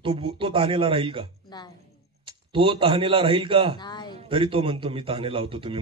तो तहानेला राहील का? तो तहानेला राहील का? तरी तो म्हणतो मी तहाने लावतो, तुम्ही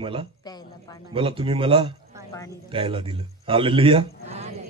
मला प्यायला दिलं. हालेलुया.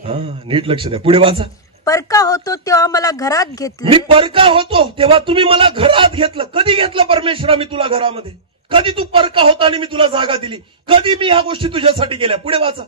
हा, नीट लक्ष द्या. पुढे वाचा. परका होतो तेव्हा मला घरात घेतलं. मी परका होतो तेव्हा तुम्ही मला घरात घेतलं. कधी घेतलं परमेश्वरा मी तुला घरामध्ये? कधी तू परका होता आणि मी तुला जागा दिली? कधी मी ह्या गोष्टी तुझ्यासाठी केल्या? पुढे वाचा.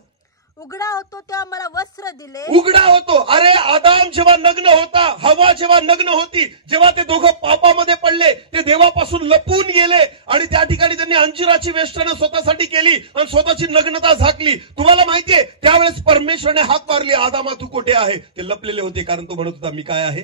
उघडा होतो तेव्हा मला वस्त्र दिले. उघडा होतो. अरे आदाम जेव्हा नग्न होता, हवा जेव्हा नग्न होती, जेव्हा ते दोघं पापामध्ये पडले, ते देवापासून लपून गेले आणि त्या ठिकाणी त्यांनी अंजिराची वेष्टनं स्वतःसाठी केली आणि स्वतःची नग्नता झाकली. तुम्हाला माहितीये त्यावेळेस परमेश्वरने हाक मारली, आदामा तू कुठे आहे? ते लपलेले होते, कारण तो म्हणत होता मी काय आहे?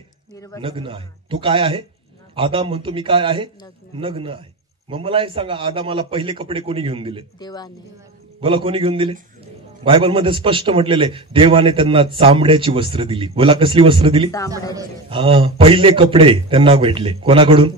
नग्न आहे. तू काय आहे? आदाम म्हणतो मी काय आहे? नग्न आहे. मग मला एक सांगा, आदामाला पहिले कपडे कोणी घेऊन दिले? देवाने. बोला, कोणी घेऊन दिले? बायबलमध्ये स्पष्ट म्हटलेले, देवाने त्यांना चामड्याची वस्त्र दिली. बोला, कसली वस्त्र दिली? हा, पहिले कपडे त्यांना भेटले. कोणाकडून?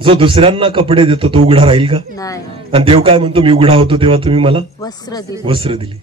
जो दुसऱ्यांना कपडे देतो तो उघडा राहील का? आणि देव काय म्हणतो? मी उघडा होतो तेव्हा तुम्ही मला वस्त्र दिली.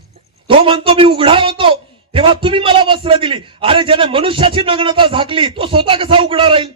तो म्हणतो मी उघडा होतो तेव्हा तुम्ही मला वस्त्र दिली. अरे ज्याने मनुष्याची नग्नता झाकली तो स्वतः कसा उघडा राहील?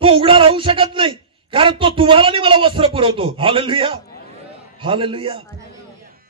तो उघडा राहू शकत नाही, कारण तो तुम्हाला आणि मला वस्त्र पुरवतो. हालेलुया. हालेलुया.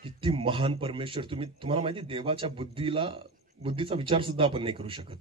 किती महान परमेश्वर. तुम्हाला माहिती, देवाच्या बुद्धीचा विचार सुद्धा आपण नाही करू शकत.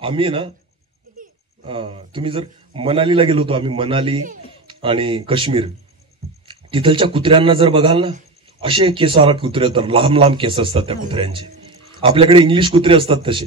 आम्ही ना, तुम्ही जर मनालीला गेलो होतो आम्ही, मनाली आणि काश्मीर, तिथलच्या कुत्र्यांना जर बघाल ना, असे केसाळ कुत्रे, तर लांब लांब केस असतात त्या कुत्र्यांचे. आपल्याकडे इंग्लिश कुत्रे असतात तसे,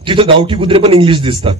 तिथं गावठी कुत्रे पण इंग्लिश दिसतात.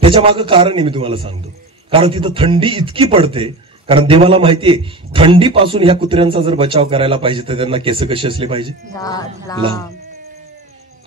त्याच्या मागं कारण आहे, मी तुम्हाला सांगतो. कारण तिथं थंडी इतकी पडते, कारण देवाला माहितीये थंडीपासून ह्या कुत्र्यांचा जर बचाव करायला पाहिजे तर त्यांना केस कसे असले पाहिजे? लांब.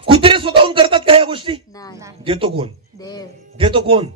कुत्रे स्वतःहून करतात का या गोष्टी? देतो कोण? देतो कोण?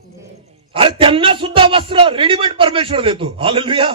अरे त्यांना सुद्धा वस्त्र रेडीमेड परमेश्वर देतो. हालेलुया.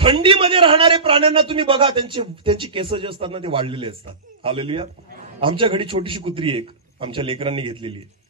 थंडीमध्ये राहणारे प्राण्यांना तुम्ही बघा, त्यांची केस जे असतात ना ते वाढलेले असतात. हालेलुया. आमच्या घरी छोटीशी कुत्री एक आमच्या लेकरांनी घेतलेली आहे.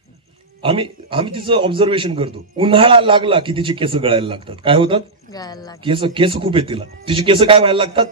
आम्ही तिचं ऑब्झर्वेशन करतो. उन्हाळा लागला की तिची केस गळायला लागतात. काय होतात? केस खूप आहेत तिला. तिची केस काय व्हायला लागतात?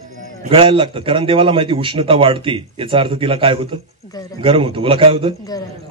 गळायला लागतात. कारण देवाला माहिती उष्णता वाढते, याचा अर्थ तिला काय होतं? गरम होतं. बोला, काय होतं?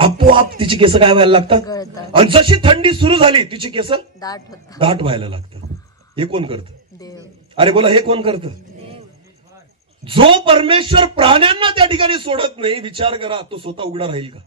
आपोआप तिची केस काय व्हायला लागतात? आणि जशी थंडी सुरू झाली तिची केस दाट व्हायला लागतात. हे कोण करतं? अरे बोला, हे कोण करतं? जो परमेश्वर प्राण्यांना त्या ठिकाणी सोडत नाही, विचार करा, तो स्वतः उघडा राहील का?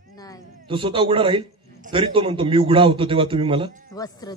तो स्वतः उघडा राहील? तरी तो म्हणतो मी उघडा होतो तेव्हा तुम्ही मला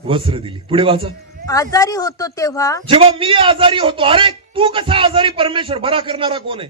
वस्त्र दिली. पुढे वाचा. आजारी होतो तेव्हा, जेव्हा मी आजारी होतो. अरे तू कसा आजारी? परमेश्वर. बरा करणारा कोण आहे?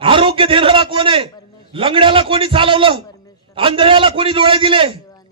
आरोग्य देणारा कोण आहे? लंगड्याला कोणी चालवलं? आंधळ्याला कोणी डोळे दिले?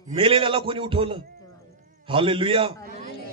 मेलेल्याला कोणी उठवलं? हालेलुया.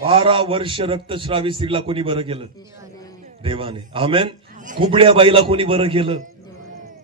12 वर्ष रक्तस्रावी स्त्रीला कोणी बरं केलं? देवाने. आमेन. कुबड्या बाईला कोणी बरं केलं?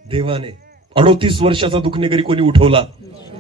देवाने. 38 वर्षाचा दुखणेकरी कोणी उठवला?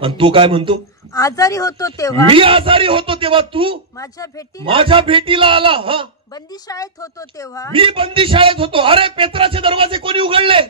आणि तो काय म्हणतो, आजारी होतो तेव्हा मी आजारी होतो तेव्हा तू माझ्या भेटीला आला. हा, बंदीशाळेत होतो तेव्हा मी बंदीशाळेत होतो. अरे पेत्राचे दरवाजे कोणी उघडले?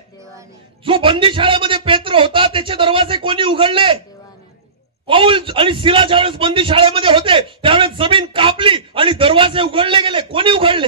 जो बंदीशाळेमध्ये पेत्र होता त्याचे दरवाजे कोणी उघडले? पौल आणि सिला ज्यावेळेस बंदीशाळेमध्ये होते त्यावेळेस जमीन कापली आणि दरवाजे उघडले गेले. कोणी उघडले?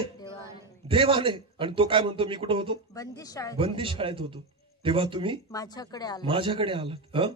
देवाने. आणि तो काय म्हणतो, मी कुठं होतो? बंदीशाळेत होतो तेव्हा तुम्ही माझ्याकडे आलात.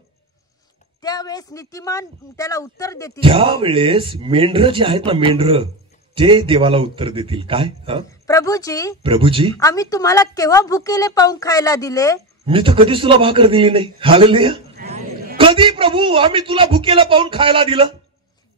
त्यावेळेस नीतिमान त्याला उत्तर देतील. त्यावेळेस मेंढर जे आहेत ना, मेंढर ते देवाला उत्तर देतील. काय? प्रभूजी आम्ही तुम्हाला केव्हा भुकेले पाहून खायला दिले? मी तर कधीच तुला भाकर दिली नाही. हालेलुया. कधी प्रभू आम्ही तुला भुकेला पाहून खायला दिलं?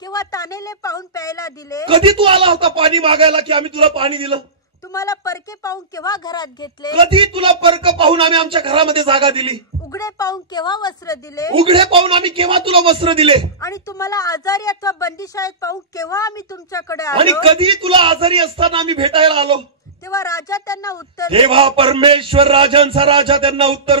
केव्हा तानेले पाहून प्यायला दिले? कधी तू आला होता पाणी मागायला की आम्ही तुला पाणी दिलं? तुम्हाला परके पाहून केव्हा घरात घेतले? कधी तुला परक पाहून आम्ही आमच्या घरामध्ये जागा दिली? उघडे पाहून केव्हा वस्त्र दिले? उघडे पाहून आम्ही केव्हा तुला वस्त्र दिले? आणि तुम्हाला आजारी अथवा बंदीशाळेत पाहून केव्हा आम्ही तुमच्याकडे आलो? आणि कधी तुला आजारी असताना आम्ही भेटायला आलो? तेव्हा राजा त्यांना उत्तर तेव्हा परमेश्वर राजांचा राजा त्यांना उत्तर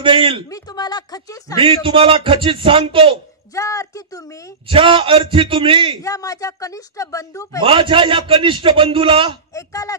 देईल, मी तुम्हाला खचित सांगतो ज्या अर्थी तुम्ही या माझ्या कनिष्ठ बंधू माझ्या या कनिष्ठ बंधूला एकाला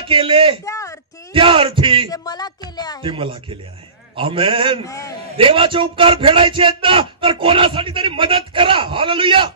केले त्या अर्थी ते मला केले आहे. आमेन. देवाचे उपकार फेडायचे आहेत ना, तर कोणासाठी तरी मदत करा. हालेलुया.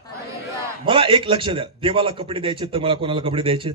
मला एक लक्ष द्या, देवाला कपडे द्यायचे तर मला कोणाला कपडे द्यायचे?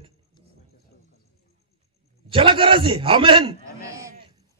ज्याला गरज आहे. आमेन.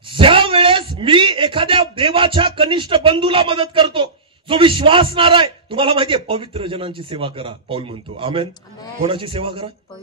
ज्या वेळेस मी एखाद्या देवाच्या कनिष्ठ बंधूला मदत करतो, जो विश्वासणार आहे, तुम्हाला माहितीये पवित्र जनांची सेवा करा पौल म्हणतो. आमेन. कोणाची सेवा करा?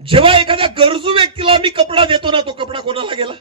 जेव्हा एखाद्या गरजू व्यक्तीला मी कपडा देतो ना, तो कपडा कोणाला गेला?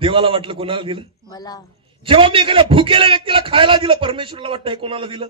देवाला वाटलं कोणाला दिलं? जेव्हा मी एखाद्या भुकेल्या व्यक्तीला खायला दिलं, परमेश्वराला वाटतं हे कोणाला दिलं?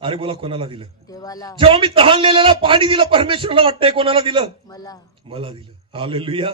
अरे बोला, कोणाला दिलं? जेव्हा मी तहानलेल्याला पाणी दिलं, परमेश्वराला वाटतंय कोणाला दिलं? मला दिलं. हालेलुया.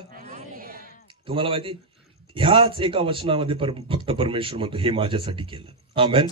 तुम्हाला माहिती, ह्याच एका वचनामध्ये फक्त परमेश्वर म्हणतो हे माझ्यासाठी केलं. आमेन.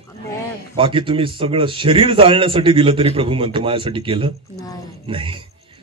बाकी तुम्ही सगळं शरीर जाळण्यासाठी दिलं तरी प्रभू म्हणतो माझ्यासाठी केलं नाही.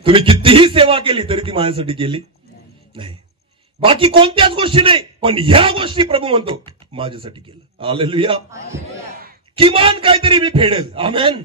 तुम्ही कितीही सेवा केली तरी ती माझ्यासाठी केली नाही. बाकी कोणत्याच गोष्टी नाही, पण ह्या गोष्टी प्रभू म्हणतो माझ्यासाठी केलं. हालेलुया. किमान काहीतरी मी फेडेल. आमेन.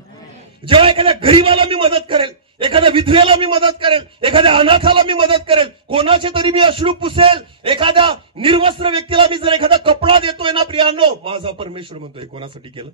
जेव्हा एखाद्या गरीबाला मी मदत करेल, एखाद्या विधवेला मी मदत करेल, एखाद्या अनाथाला मी मदत करेल, कोणाचे तरी मी अश्रू पुसेल, एखाद्या निर्वस्त्र व्यक्तीला मी जर एखादा कपडा देतोय ना प्रियांनो, माझा परमेश्वर म्हणतोय कोणासाठी केलं?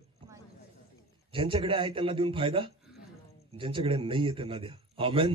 ज्यांच्याकडे आहे त्यांना देऊन फायदा, ज्यांच्याकडे नाहीये त्यांना द्या. आमेन.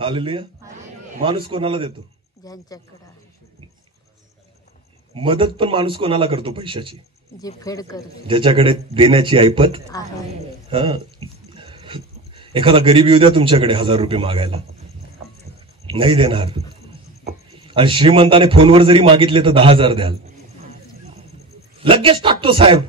हालेलुया. माणूस कोणाला देतो? मदत पण माणूस कोणाला करतो? पैशाची. ज्याच्याकडे देण्याची ऐपत. एखादा गरीब येऊ द्या तुमच्याकडे 1000 रुपये मागायला, नाही देणार. आणि श्रीमंताने फोनवर जरी मागितले तर 10,000 द्याल. लगेच टाकतो साहेब,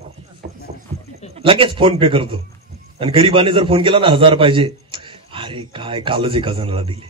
लगेच फोन पे करतो. आणि गरीबाने जर फोन केला ना 1000 पाहिजे, अरे काय कालच एका जणाला दिले,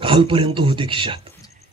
कालपर्यंत होते खिशात,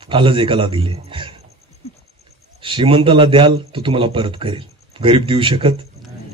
कालच एकाला दिले. श्रीमंताला द्याल तो तुम्हाला परत करेल. गरीब देऊ शकत,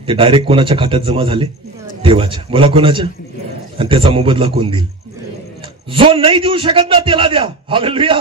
ते डायरेक्ट कोणाच्या खात्यात जमा झाले? देवाच्या. बोला कोणाच्या? आणि त्याचा मोबदला कोण देईल? जो नाही देऊ शकत ना त्याला द्या. हालेलुया.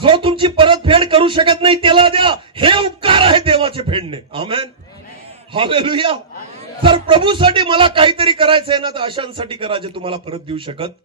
जो तुमची परतफेड करू शकत नाही त्याला द्या. हे उपकार आहे देवाचे फेडणे. आमेन. हालेलुया. जर प्रभूसाठी मला काहीतरी करायचंय ना तर अशांसाठी करा जे तुम्हाला परत देऊ शकत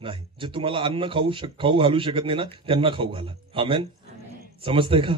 नाही. जे तुम्हाला अन्न खाऊ घालू शकत नाही ना त्यांना खाऊ घाला. आमेन. समजतंय का?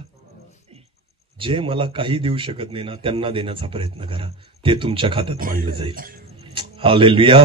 जे मला काही देऊ शकत नाही ना त्यांना देण्याचा प्रयत्न करा, ते तुमच्या खात्यात मांडलं जाईल. हालेलुया.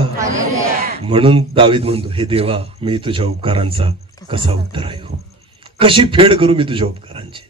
म्हणून दावीद म्हणतो, हे देवा मी तुझ्या उपकारांचा कसा उत्तर आहे, कशी फेड करू मी तुझ्या उपकारांची.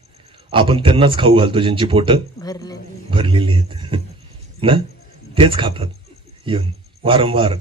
आपण त्यांनाच खाऊ घालतो ज्यांची पोट भरलेली आहेत ना, तेच खातात येऊन वारंवार.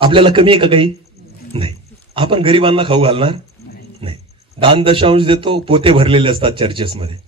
आपल्याला कमी आहे का काही? नाही. आपण गरिबांना खाऊ घालणार नाही. दान दशांश देतो, पोते भरलेले असतात चर्चेसमध्ये,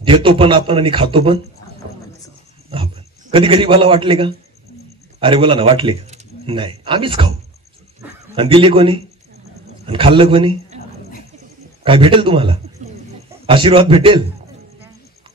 देतो पण आपण आणि खातो पण आपण. कधी गरीबाला वाटले का? अरे बोला ना, वाटले का? नाही. आम्हीच खाऊ. आणि दिले कोणी आणि खाल्लं कोणी? काय भेटेल तुम्हाला? आशीर्वाद भेटेल?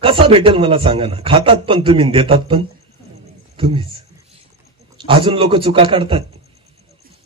कसा भेटेल मला सांगा ना. खातात पण तुम्ही, देतात पण तुम्हीच. अजून लोक चुका काढतात.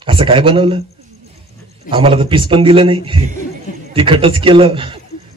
असं काय बनवलं आम्हाला तर पीस पण दिलं नाही, तिखटच केलं,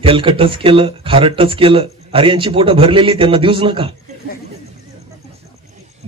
तेलकटच केलं, खारटच केलं. अरे यांची पोटं भरलेली, त्यांना देऊच नका.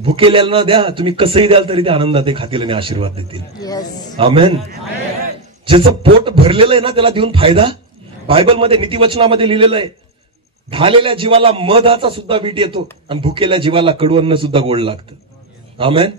भुकेल्याला द्या, तुम्ही कसंही द्याल तरी ते आनंदात ते खातील आणि आशीर्वाद देतील. आमेन. ज्याचं पोट भरलेलं आहे ना त्याला देऊन फायदा. बायबलमध्ये नीतिवचनामध्ये लिहिलेलं आहे, ढालेल्या जीवाला मधाचा सुद्धा वीट येतो आणि भुकेल्या जीवाला कडवन्न सुद्धा गोड लागतं. आमेन.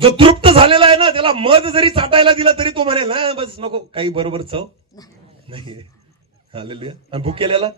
जो तृप्त झालेला आहे ना त्याला मध जरी चाटायला दिला तरी तो म्हणेल ना बस नको, काही बरोबर चव नाही. हालेलुया. आणि भुकेल्याला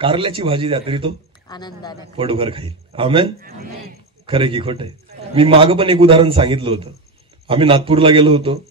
कारल्याची भाजी द्या तरी तो आनंदाने पोटभर खाईल. आमेन. खरं की खोटं आहे? मी मागं पण एक उदाहरण सांगितलं होतं. आम्ही नागपूरला गेलो होतो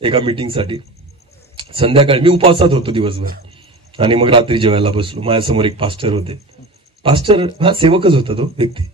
एका मीटिंगसाठी. संध्याकाळी मी उपवासात होतो दिवसभर आणि मग रात्री जेवायला बसलो. माझ्यासमोर एक पास्टर होते. पास्टर हा सेवकच होता तो व्यक्ती,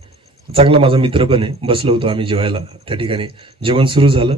चांगला माझा मित्र पण आहे. बसलो होतो आम्ही जेवायला त्या ठिकाणी. जेवण सुरू झालं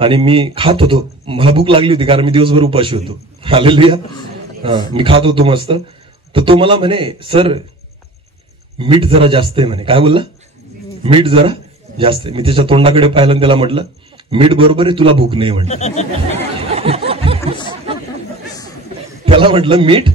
आणि मी खात होतो. मला भूक लागली होती कारण मी दिवसभर उपाशी होतो. हालेलुया. मी खात होतो मस्त. तर तो मला म्हणे सर मीठ जरा जास्त आहे म्हणे. काय बोलला? मीठ जरा जास्त आहे. मी त्याच्या तोंडाकडे पाहिलं आणि त्याला म्हटलं मीठ बरोबर आहे, तुला भूक नाही म्हटलं. त्याला म्हटलं मीठ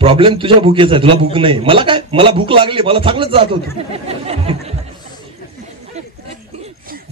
प्रॉब्लेम तुझ्या भुकेचा आहे, तुला भूक नाही. मला काय, मला भूक लागली, मला चांगलंच जात होतं.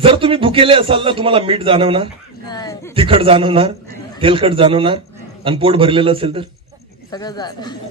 जर तुम्ही भुकेले असाल ना तुम्हाला मीठ जाणवणार, तिखट जाणवणार, तेलकट जाणवणार आणि पोट भरलेलं असेल तर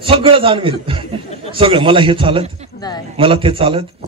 सगळं जाणवेल. सगळं. मला हे चालत, मला ते चालत.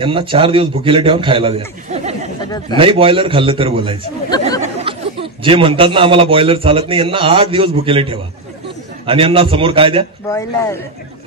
यांना 4 दिवस भुकेले ठेवून खायला द्या. नाही बॉयलर खाल्लं तर बोलायचं. जे म्हणतात ना आम्हाला बॉयलर चालत नाही, यांना 8 दिवस भुकेले ठेवा आणि यांना समोर काय द्या, बॉयलर.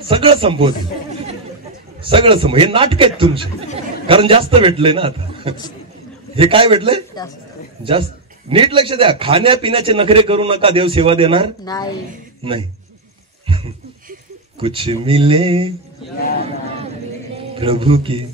सगळं संपवतील. सगळं संपव. हे नाटक आहेत तुमचे, कारण जास्त भेटलंय ना आता. हे काय भेटलंय जास्त. नीट लक्ष द्या. खाण्यापिण्याचे नखरे करू नका, देव सेवा देणार नाही. कुछ मिले प्रभू की,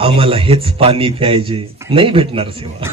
आम्हाला हेच पाणी प्यायचे, नाही भेटणार सेवा.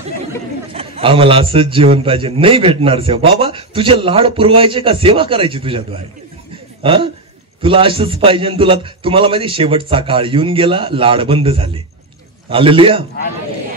आम्हाला असंच जेवण पाहिजे, नाही भेटणार सेवा. बाबा तुझे लाड पुरवायचे का सेवा करायची तुझ्याद्वारे? हा, तुला असंच पाहिजे. तुम्हाला माहिती शेवटचा काळ येऊन गेला, लाड बंद झाले. हालेलुया.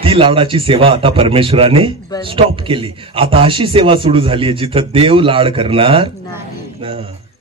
ती लाडाची सेवा आता परमेश्वराने स्टॉप केली. आता अशी सेवा सुरू झाली जिथं देव लाड करणार.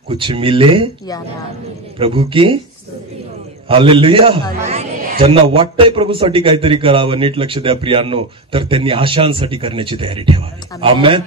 कुछ मिले प्रभू की. हालेलुया. ज्यांना वाटतंय प्रभूसाठी काहीतरी करावं, नीट लक्ष द्या प्रियांनो, तर त्यांनी आशांसाठी करण्याची तयारी ठेवावी. आमेन.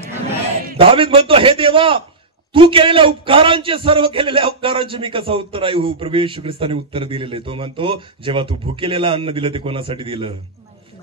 दावीद म्हणतो हे देवा तू केलेल्या उपकारांचे, सर्व केलेल्या उपकारांचे मी कसा उत्तराई होऊ. प्रभू येशू ख्रिस्ताने उत्तर दिलेले. तो म्हणतो जेव्हा तू भुकेलेला अन्न दिलं ते कोणासाठी दिलं?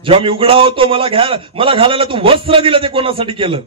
जेव्हा मी उघडा होतो मला घालायला तू वस्त्र दिलं ते कोणासाठी केलं?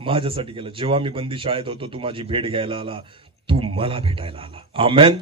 माझ्यासाठी केलं. जेव्हा मी बंदी शाळेत होतो तू माझी भेट घ्यायला आला, तू मला भेटायला आला. आमेन.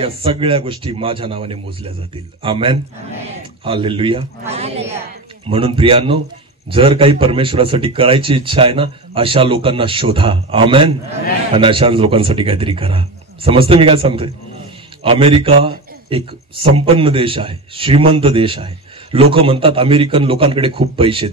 या सगळ्या गोष्टी माझ्या नावाने मोजल्या जातील. आमेन. हालेलुया. म्हणून प्रियांनो, जर काही परमेश्वरासाठी करायची इच्छा आहे ना, अशा लोकांना शोधा. आमेन. आणि अशा लोकांसाठी काहीतरी करा. समजतं मी काय सांगतोय? अमेरिका एक संपन्न देश आहे, श्रीमंत देश आहे. लोक म्हणतात अमेरिकन लोकांकडे खूप पैसे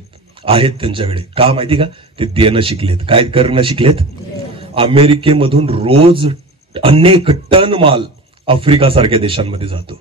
आहेत त्यांच्याकडे. का माहिती का? ते देणं शिकलेत. काय करणं शिकलेत? अमेरिकेमधून रोज अनेक टन माल आफ्रिका सारख्या देशांमध्ये जातो.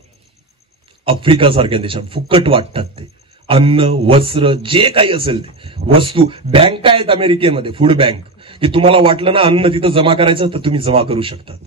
आफ्रिका सारख्या देशात फुकट वाटतात ते अन्न, वस्त्र, जे काही असेल ते वस्तू. बँका आहेत अमेरिकेमध्ये, फूड बँक, की तुम्हाला वाटलं ना अन्न तिथं जमा करायचं तर तुम्ही जमा करू शकता.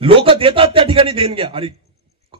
लोक देतात त्या ठिकाणी देणग्या आणि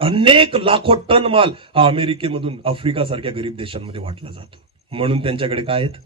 अनेक लाखो टन माल हा अमेरिकेमधून आफ्रिका सारख्या गरीब देशांमध्ये वाटला जातो. म्हणून त्यांच्याकडे काय आहेत?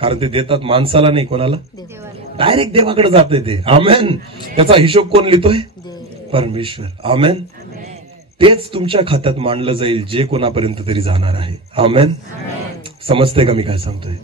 कारण ते देतात माणसाला नाही, कोणाला? डायरेक्ट देवाकडे जाते ते. आमेन. त्याचा हिशोब कोण लिहितोय? परमेश्वर. आमेन. तेच तुमच्या खात्यात मांडलं जाईल जे कोणापर्यंत तरी जाणार आहे. आमेन. समजते का मी काय सांगतोय?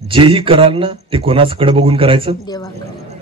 जेही कराल ना ते कोणाकडे बघून करायचं?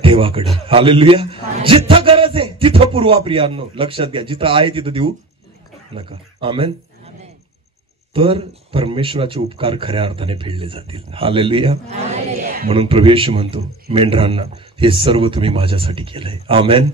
देवाकडे. हालेलुया. जिथं गरज आहे तिथं पुरवा प्रियांनो. लक्षात घ्या, जिथं आहे तिथं देऊ नका. आमेन. तर परमेश्वराचे उपकार खऱ्या अर्थाने फेडले जातील. हालेलुया. म्हणून प्रभू येशू म्हणतो मेंढरांना, हे सर्व तुम्ही माझ्यासाठी केलंय. आमेन.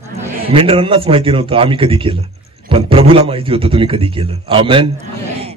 मेंढरांनाच माहिती नव्हतं आम्ही कधी केलं, पण प्रभूला माहिती होतं तुम्ही कधी केलं. आमेन.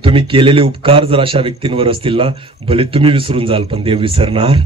तुम्ही केलेले उपकार जर अशा व्यक्तींवर असतील ना, भले तुम्ही विसरून जाल पण देव विसरणार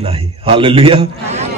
नाही. हालेलुया.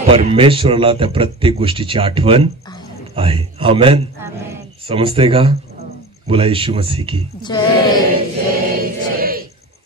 परमेश्वराला त्या प्रत्येक गोष्टीची आठवण आहे. आमेन. समजते का? बोला येशू मसीह की.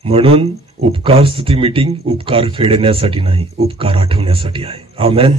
म्हणून उपकार स्तुती मीटिंग उपकार फेडण्यासाठी नाही, उपकार आठवण्यासाठी आहे. आमेन.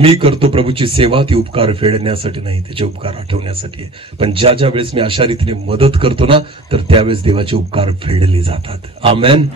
मी करतो प्रभूची सेवा, ती उपकार फेडण्यासाठी नाही, त्याचे उपकार आठवण्यासाठी आहे. पण ज्या ज्या वेळेस मी अशा रीतीने मदत करतो ना, तर त्यावेळेस देवाचे उपकार फेडले जातात. आमेन.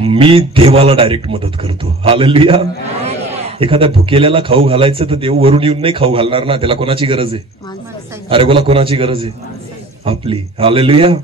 मी देवाला डायरेक्ट मदत करतो. हालेलुया. एखाद्या भुकेल्याला खाऊ घालायचं तर देव वरून येऊन नाही खाऊ घालणार ना. त्याला कोणाची गरज आहे? अरे बोला, कोणाची गरज आहे? आपली. हालेलुया.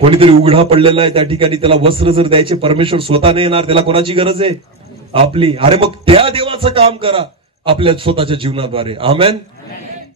कोणीतरी उघडा पडलेला आहे त्या ठिकाणी, त्याला वस्त्र जर द्यायचे, परमेश्वर स्वतः नाही येणार, त्याला कोणाची गरज आहे? आपली. अरे मग त्या देवाचं काम करा आपल्या स्वतःच्या जीवनाद्वारे. आमेन.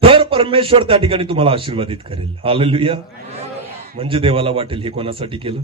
तर परमेश्वर त्या ठिकाणी तुम्हाला आशीर्वादित करेल. हालेलुया. म्हणजे देवाला वाटेल हे कोणासाठी केलं?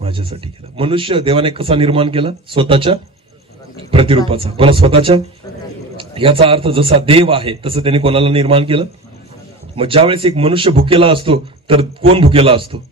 माझ्यासाठी केलं. मनुष्य देवाने कसा निर्माण केला? स्वतःच्या प्रतिरूपाचा. बोला, स्वतःच्या. याचा अर्थ जसा देव आहे तसं त्याने कोणाला निर्माण केलं? मग ज्यावेळेस एक मनुष्य भुकेला असतो तर कोण भुकेला असतो?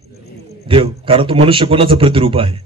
देव. कारण तो मनुष्य कोणाचं प्रतिरूप आहे?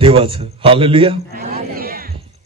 देवाचं. हालेलुया.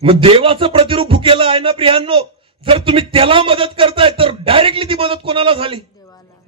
मग देवाचं प्रतिरूप भुकेला आहे ना प्रियांनो. जर तुम्ही त्याला मदत करताय तर डायरेक्टली ती मदत कोणाला झाली?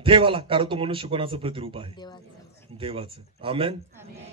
देवाला. कारण तो मनुष्य कोणाचं प्रतिरूप आहे? देवाचं. आमेन.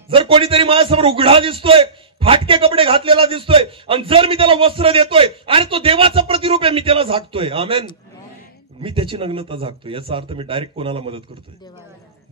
जर कोणीतरी माझ्यासमोर उघडा दिसतोय, फाटके कपडे घातलेला दिसतोय, आणि जर मी त्याला वस्त्र देतोय, अरे तो देवाचा प्रतिरूप आहे, मी त्याला झाकतोय. आमेन. मी त्याची नग्नता झाकतोय. याचा अर्थ मी डायरेक्ट कोणाला मदत करतोय?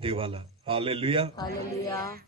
देवाला. हालेलुया.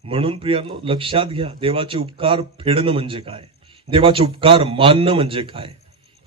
म्हणून प्रियांनो, लक्षात घ्या, देवाचे उपकार फेडणं म्हणजे काय, देवाचे उपकार मानणं म्हणजे काय.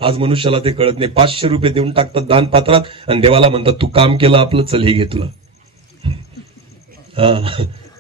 आज मनुष्याला ते कळत नाही. 500 रुपये देऊन टाकतात दानपात्रात आणि देवाला म्हणतात तू काम केलं आपलं, चल हे घे तुला.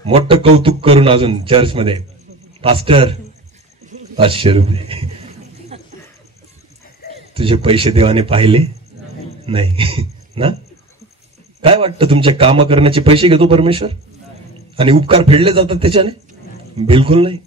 मोठं कौतुक करून अजून चर्चमध्ये, पास्टर 500 रुपये. तुझे पैसे देवाने पाहिले नाही ना. काय वाटतं, तुमच्या काम करण्याचे पैसे घेतो परमेश्वर आणि उपकार फेडले जातात त्याच्याने? बिलकुल नाही.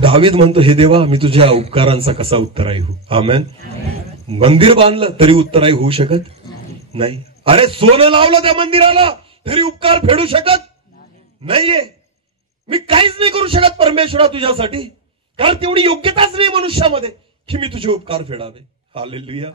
दावीद म्हणतो, हे देवा, मी तुझ्या उपकारांचा कसा उत्तराई होऊ? आमेन. मंदिर बांधलं तरी उत्तराई होऊ शकत नाही. अरे सोनं लावलं त्या मंदिराला तरी उपकार फेडू शकत नाहीये. मी काहीच नाही करू शकत परमेश्वरा तुझ्यासाठी, कारण तेवढी योग्यताच नाही मनुष्यामध्ये की मी तुझे उपकार फेडावे. हालेलुया.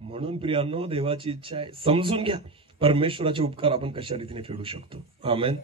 म्हणून प्रियांनो, देवाची इच्छा आहे, समजून घ्या परमेश्वराचे उपकार आपण कशा रीतीने फेडू शकतो. आमेन.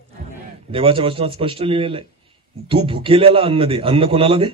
देवाच्या वचनात स्पष्ट लिहिलेलं आहे, तू भुकेल्याला अन्न दे. अन्न कोणाला दे?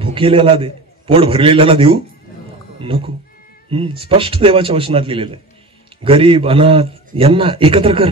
भुकेल्याला दे. पोट भरलेल्याला देऊ नको. स्पष्ट देवाच्या वचनात लिहिलेलं आहे. गरीब, अनाथ यांना एकत्र कर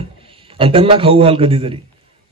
आणि त्यांना खाऊ घाल कधीतरी,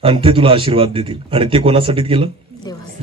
आणि ते तुला आशीर्वाद देतील. आणि ते कोणासाठी केलं?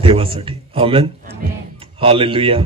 देवासाठी. आमेन. हालेलुया.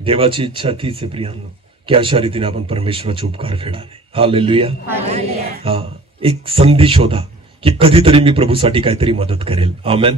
देवाची इच्छा तीच आहे प्रियांनो, की अशा रीतीने आपण परमेश्वराचे उपकार फेडावे. हालेलुया. हा, एक संधी शोधा की कधीतरी मी प्रभूसाठी काहीतरी मदत करेल. आमेन.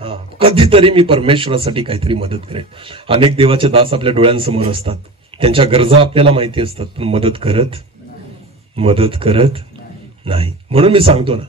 हा, कधीतरी मी परमेश्वरासाठी काहीतरी मदत करेल. अनेक देवाचे दास आपल्या डोळ्यांसमोर असतात, त्यांच्या गरजा आपल्याला माहिती असतात, पण मदत करत नाही. म्हणून मी सांगतो ना,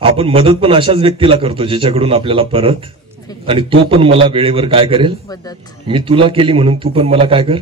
आपण मदत पण अशाच व्यक्तीला करतो ज्याच्याकडून आपल्याला परत, आणि तो पण मला वेळेवर काय करेल? मी तुला केली म्हणून तू पण मला काय कर?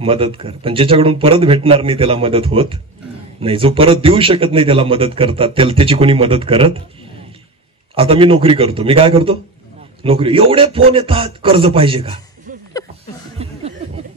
मदत कर. पण ज्याच्याकडून परत भेटणार नाही त्याला मदत होत नाही. जो परत देऊ शकत नाही त्याला मदत करतात, त्याची कोणी मदत करत. आता मी नोकरी करतो, मी काय करतो? नोकरी. एवढे फोन येतात, कर्ज पाहिजे का?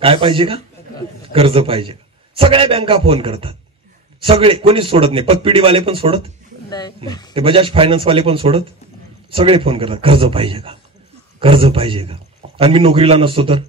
काय पाहिजे का? कर्ज पाहिजे का? सगळ्या बँका फोन करतात, सगळे, कोणीच सोडत नाही. पतपिढीवाले पण सोडत नाही, ते बजाज फायनान्स वाले पण सोडत, सगळे फोन करतात, कर्ज पाहिजे का? कर्ज पाहिजे का? आणि मी नोकरीला नसतो तर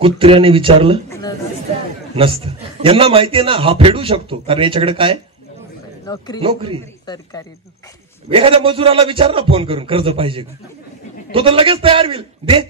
कुत्र्याने विचारलं नसतं. यांना माहितीये ना हा फेडू शकतो, कारण याच्याकडे काय? नोकरी. एखाद्या मजुराला विचार ना फोन करून, कर्ज पाहिजे का? तो तर लगेच तयार होईल, दे.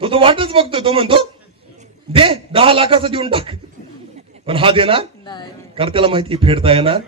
तो वाटच बघतोय, तो म्हणतो दे, 10 लाखाचं देऊन टाक. पण हा देणार? कारण त्याला माहिती फेडता येणार.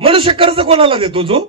मनुष्य कर्ज कोणाला देतो? जो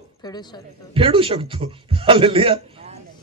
फेडू शकतो. हालेलुया.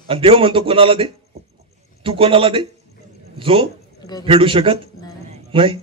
आणि देव म्हणतो कोणाला दे? तू कोणाला दे? जो फेडू शकत नाही,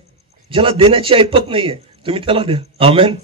ज्याला देण्याची ऐपत नाहीये, तुम्ही त्याला द्या. आमेन.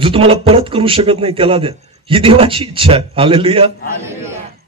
जो तुम्हाला परत करू शकत नाही त्याला द्या. ही देवाची इच्छा आहे. हालेलुया.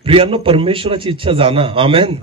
प्रियांनो, परमेश्वराची इच्छा जाणा. आमेन.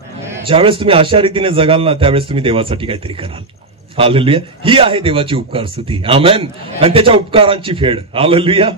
ज्यावेळेस तुम्ही अशा रीतीने जगाल ना, त्यावेळेस तुम्ही देवासाठी काहीतरी कराल. हालेलुया. ही आहे देवाची उपकार स्तुती. आमेन. आणि त्याच्या उपकारांची फेड. हालेलुया.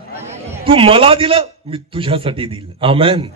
तू मला दिलं, मी तुझ्यासाठी देईल. आमेन.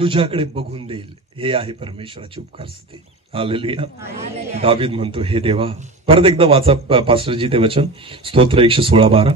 तुझ्याकडे बघून देईल. हे आहे परमेश्वराची उपकार स्तुती. हालेलुया. दावीद म्हणतो, हे देवा. परत एकदा वाचा पास्टरजी ते वचन, स्तोत्र 116:12.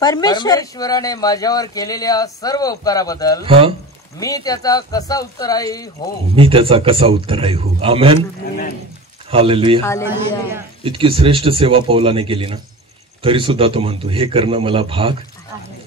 परमेश्वराने माझ्यावर केलेल्या सर्व उपकाराबद्दल मी त्याचा कसा उत्तराई हो. मी त्याचा कसा उत्तराई हो. आमेन. हालेलुया. इतकी श्रेष्ठ सेवा पौलाने केली ना, तरी सुद्धा तो म्हणतो हे करणं मला भाग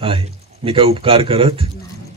आहे, मी काय उपकार करत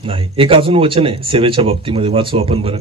नाही. एक अजून वचन आहे सेवेच्या बाबतीमध्ये, वाचू आपण बरं.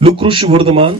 लूकऋषी वर्तमान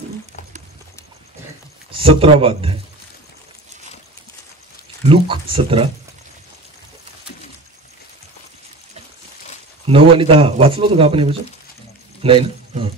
17वा अध्याय. लूक 17 9 आणि 10 वाचलं होतं का आपण हे वचन? नाही ना.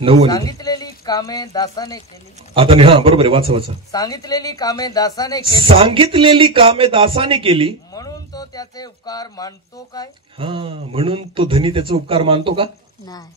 9 आणि 10. सांगितलेली कामे दासाने केली. आता नाही, हा बरोबर आहे, वाचा. सांगितलेली कामे दासाने केली. सांगितलेली कामे दासाने केली म्हणून तो त्याचे उपकार मानतो काय? हा, म्हणून तो धनी त्याचे उपकार मानतो का? नाही.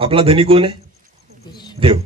आपला धनी कोण आहे? देव.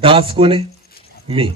दास कोण आहे?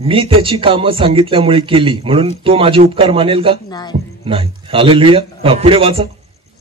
मी त्याची कामं सांगितल्यामुळे केली म्हणून तो माझे उपकार मानेल का? नाही. हालेलुया. पुढे वाचा.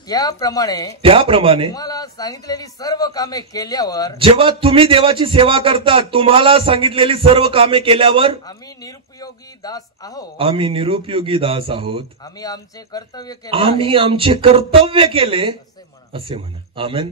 त्याप्रमाणे तुम्हाला सांगितलेली सर्व कामे केल्यावर, जेव्हा तुम्ही देवाची सेवा करता, तुम्हाला सांगितलेली सर्व कामे केल्यावर आम्ही निरुपयोगी दास आहोत. आम्ही निरुपयोगी दास आहोत. आम्ही आमचे कर्तव्य केले. आम्ही आमचे कर्तव्य केले असे म्हणा. आमेन.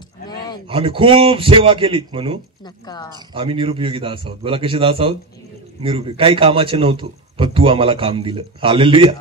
आम्ही खूप सेवा केली म्हणू नका. आम्ही निरुपयोगी दास आहोत. बोला कसे दास आहोत? निरुपयोगी. काही कामाचे नव्हतो, पण तू आम्हाला काम दिलं. हालेलुया.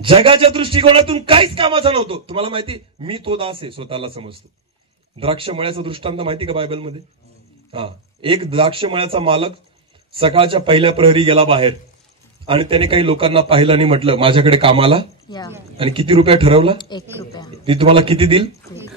जगाच्या दृष्टिकोनातून काहीच कामाचा नव्हतो. तुम्हाला माहिती, मी तो दास आहे स्वतःला समजतो. द्राक्ष मळ्याचा दृष्टांत माहिती का बायबलमध्ये? हा, एक द्राक्ष मळ्याचा मालक सकाळच्या पहिल्या प्रहरी गेला बाहेर आणि त्याने काही लोकांना पाहिलं आणि म्हटलं माझ्याकडे कामाला या. आणि किती रुपया ठरवला? 1 रुपया. मी तुम्हाला किती देईल?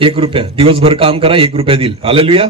1 रुपया. दिवसभर काम करा, 1 रुपया देईल. हालेलुया.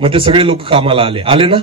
मग ते सगळे लोक कामाला आले ना.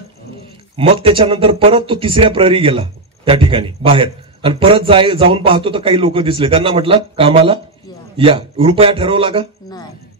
मग त्याच्यानंतर परत तो तिसऱ्या प्रहरी गेला त्या ठिकाणी बाहेर आणि परत जाऊन पाहतो तर काही लोक दिसले. त्यांना म्हटलं कामाला या. रुपया ठरवला का?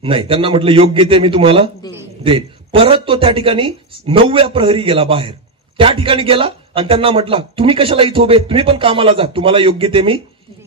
नाही. त्यांना म्हटलं योग्य ते मी तुम्हाला देईन. परत तो त्या ठिकाणी 9व्या प्रहरी गेला बाहेर, त्या ठिकाणी गेला आणि त्यांना म्हटलं तुम्ही कशाला इथं उभे, तुम्ही पण कामाला जा, तुम्हाला योग्य ते मी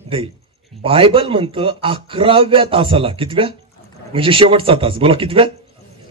देईल. बायबल म्हणतं 11व्या तासाला, कितव्या म्हणजे शेवटचा तास, बोला कितव्या?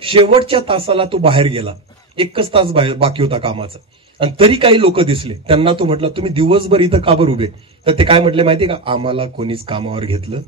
शेवटच्या तासाला तो बाहेर गेला. 1च तास बाकी होता कामाचा आणि तरी काही लोक दिसले. त्यांना तो म्हटलं तुम्ही दिवसभर इथं का बरं उभे? तर ते काय म्हटले माहिती का? आम्हाला कोणीच कामावर घेतलं.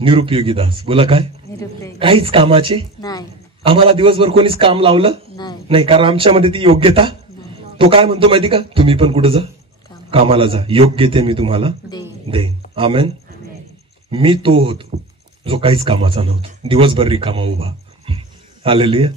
निरुपयोगी दास. बोला काय? काहीच कामाचे नाही. आम्हाला दिवसभर कोणीच काम लावलं नाही, कारण आमच्यामध्ये ती योग्यता. तो काय म्हणतो माहिती का? तुम्ही पण कुठं जा, कामाला जा, योग्य ते मी तुम्हाला देईन. आमेन. मी तो होतो जो काहीच कामाचा नव्हतो, दिवसभर रिकामा उभा. हालेलुया.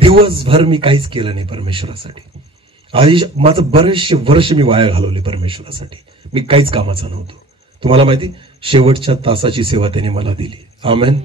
दिवसभर मी काहीच केलं नाही परमेश्वरासाठी. माझं बरेचसे वर्ष मी वाया घालवले परमेश्वरासाठी. मी काहीच कामाचा नव्हतो. तुम्हाला माहिती, शेवटच्या तासाची सेवा त्याने मला दिली. आमेन.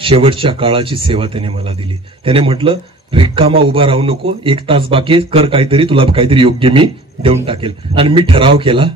शेवटच्या काळाची सेवा त्याने मला दिली. त्याने म्हटलं रिकामा उभा राहू नको, 1 तास बाकी कर काहीतरी, तुला काहीतरी योग्य मी देऊन टाकेल. आणि मी ठराव केला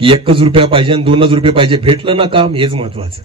की 1च रुपया पाहिजे आणि 2च रुपये पाहिजे. भेटलं ना काम, हेच महत्वाचं.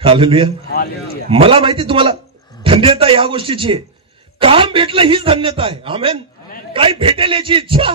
हालेलुया. मला माहिती तुम्हाला धन्यता या गोष्टीची आहे. काम भेटलं हीच धन्यता आहे. आमेन. काही भेटेल याची इच्छा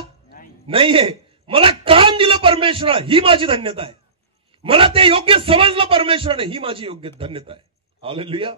नाहीये. मला काम दिलं परमेश्वर, ही माझी धन्यता आहे. मला ते योग्य समजलं परमेश्वराने, ही माझी योग्य धन्यता आहे. हालेलुया.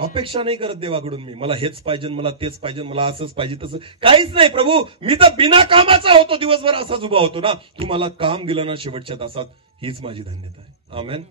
अपेक्षा नाही करत देवाकडून मी, मला हेच पाहिजे, मला तेच पाहिजे, मला असंच पाहिजे, तसं काहीच नाही. प्रभू मी तर बिना कामाचा होतो, दिवसभर असाच उभा होतो ना, तू मला काम दिलं ना शेवटच्या तासात, हीच माझी धन्यता आहे. आमेन.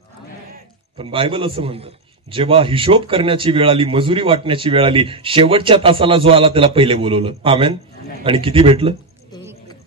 पण बायबल असं म्हणतं, जेव्हा हिशोब करण्याची वेळ आली, मजुरी वाटण्याची वेळ आली, शेवटच्या तासाला जो आला त्याला पहिले बोलवलं. आमेन. आणि किती भेटलं?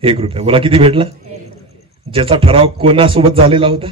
1 रुपया. बोला किती भेटला? ज्याचा ठराव कोणासोबत झालेला होता?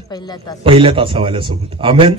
पहिल्या तासावाल्यासोबत. आमेन.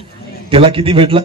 त्याला किती भेटला?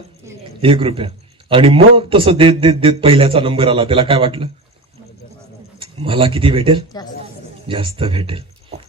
1 रुपया. आणि मग तसं देत देत देत पहिल्याचा नंबर आला. त्याला काय वाटलं? मला किती भेटेल? जास्त भेटेल.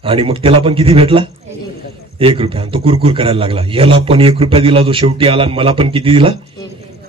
आणि मग त्याला पण किती भेटला? 1 रुपया. तो कुरकुर करायला लागला, याला पण 1 रुपया दिला. जो शेवटी आला आणि मला पण किती दिला?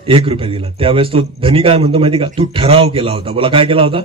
1 रुपया दिला. त्यावेळेस तो धनी काय म्हणतो माहिती का? तू ठराव केला होता. बोला काय केला होता?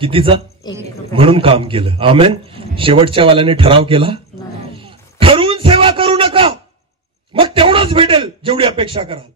कितीचा? म्हणून काम केलं. आमेन. शेवटच्या वाल्याने ठराव केला. ठरवून सेवा करू नका, मग तेवढंच भेटेल जेवढी अपेक्षा कराल.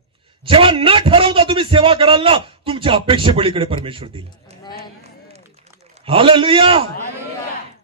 जेव्हा न ठरवता तुम्ही सेवा कराल ना, तुमच्या अपेक्षेपलीकडे परमेश्वर देईल. हालेलुया.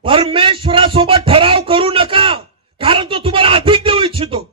परमेश्वरासोबत ठराव करू नका, कारण तो तुम्हाला अधिक देऊ इच्छितो.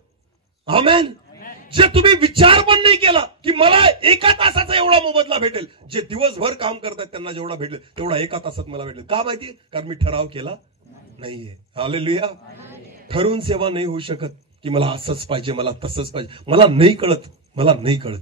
आमेन. जे तुम्ही विचार पण नाही केला की मला 1 तासाचा एवढा मोबदला भेटेल, जे दिवसभर काम करतात त्यांना जेवढा भेटेल तेवढा 1 तासात मला भेटेल. का माहिती? कारण मी ठराव केला नाहीये. हालेलुया. ठरवून सेवा नाही होऊ शकत की मला असंच पाहिजे, मला तसंच पाहिजे. मला नाही कळत.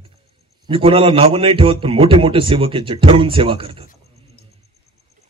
मी कोणाला नावं नाही ठेवत, पण मोठे मोठे सेवक यांचे ठरवून सेवा करतात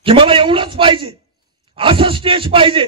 की मला एवढंच पाहिजे, असं स्टेज पाहिजे,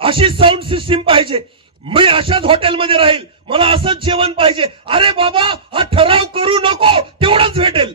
अशी साऊंड सिस्टीम पाहिजे, मी अशाच हॉटेलमध्ये राहील, मला असंच जेवण पाहिजे. अरे बाबा, हा ठराव करू नको, तेवढंच भेटेल.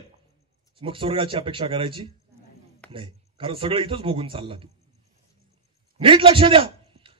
मग स्वर्गाची अपेक्षा करायची नाही, कारण सगळं इथंच भोगून चालला तू. नीट लक्ष द्या.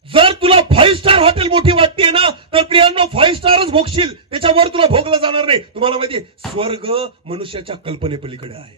जर तुला 5 स्टार हॉटेल मोठी वाटते ना, तर प्रियांनो 5 स्टारच भोगशील, त्याच्यावर तुला भोगलं जाणार नाही. तुम्हाला माहितीये, स्वर्ग मनुष्याच्या कल्पनेपलीकडे आहे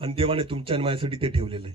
आणि देवाने तुमच्या आणि माझ्यासाठी ते ठेवलेलं आहे.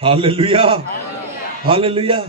Hallelujah, hallelujah.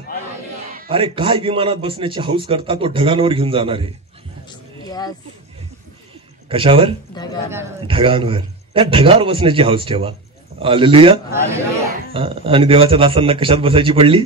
अरे काय विमानात बसण्याची हौस करता, तो ढगांवर घेऊन जाणार आहे. कशावर? ढगांवर. त्या ढगावर बसण्याची हौस ठेवा. हालेलुया. आणि देवाच्या दासांना कशात बसायची पडली?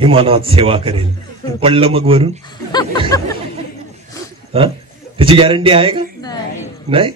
विमानात सेवा करेल. पडलं मग वरून? त्याची गॅरंटी आहे का? नाही.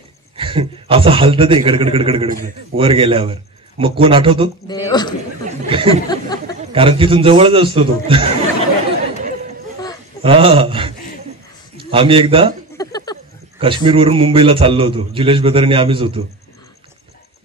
असं हलतं ते कडकडकडकडकड वर गेल्यावर. मग कोण आठवतो? कारण तिथून जवळच असतो तो. आम्ही एकदा काश्मीरवरून मुंबईला चाललो होतो, जुलेश ब्रदर आणि आम्हीच होतो.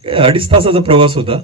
2.5 तासाचा प्रवास होता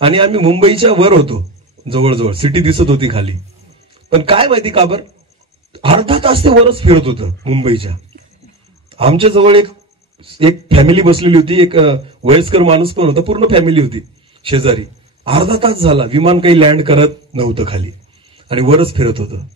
आणि आम्ही मुंबईच्या वर होतो, जवळजवळ सिटी दिसत होती खाली. पण काय माहिती का बरं, अर्धा तास ते वरच फिरत होतं मुंबईच्या. आमच्या जवळ एक फॅमिली बसलेली होती, एक वयस्कर माणूस पण होता, पूर्ण फॅमिली होती शेजारी. अर्धा तास झाला विमान काही लँड करत नव्हतं खाली आणि वरच फिरत होतं.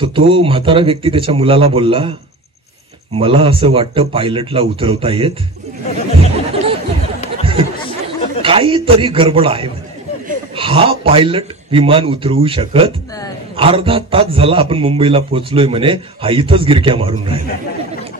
तर तो म्हातारा व्यक्ती त्याच्या मुलाला बोलला, मला असं वाटतं पायलटला उतरवता येत काहीतरी गडबड आहे म्हणे. हा पायलट विमान उतरवू शकत, अर्धा तास झाला आपण मुंबईला पोहोचलोय म्हणे, हा इथंच गिरक्या मारून राहिला.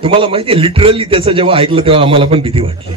तुम्हाला माहितीये, लिटरली त्याचं जेव्हा ऐकलं तेव्हा आम्हाला पण भीती वाटली.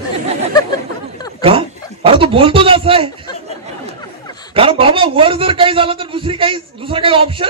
का? अरे तो बोलतोच असं आहे. कारण बाबा वर जर काही झालं तर दुसरा काही ऑप्शन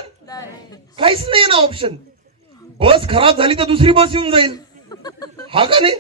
काहीच नाही ना ऑप्शन. बस खराब झाली तर दुसरी बस येऊन जाईल, हा का नाही?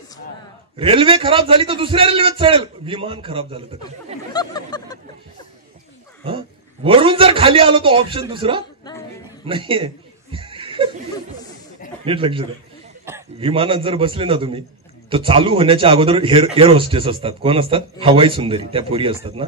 रेल्वे खराब झाली तर दुसऱ्या रेल्वेत चढेल. विमान खराब झालं तर वरून जर खाली आलो तो ऑप्शन दुसरा नाहीये. नीट लक्ष द्या. विमानात जर बसले ना तुम्ही, तर चालू होण्याच्या अगोदर एअर होस्टेस असतात. कोण असतात? हवाई सुंदरी, त्या पोरी असतात ना,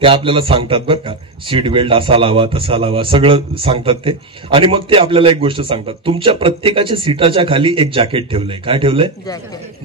त्या आपल्याला सांगतात बरं का, सीट बेल्ट असा लावा, तसा लावा, सगळं सांगतात ते. आणि मग ते आपल्याला एक गोष्ट सांगतात, तुमच्या प्रत्येकाच्या सीटाच्या खाली एक जॅकेट ठेवलंय. काय ठेवलंय?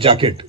जॅकेट.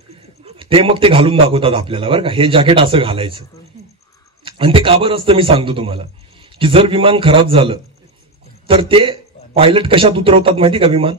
ते मग ते घालून दाखवतात आपल्याला बरं का, हे जॅकेट असं घालायचं. आणि ते का बरं असतं मी सांगतो तुम्हाला, की जर विमान खराब झालं तर ते पायलट कशात उतरवतात माहिती का विमान?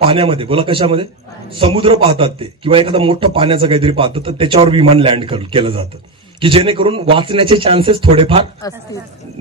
पाण्यामध्ये. बोला कशामध्ये? समुद्र पाहतात ते, किंवा एखादा मोठं पाण्याचं काहीतरी पाहतात, तर त्याच्यावर विमान लँड केलं जातं, की जेणेकरून वाचण्याचे चान्सेस थोडेफार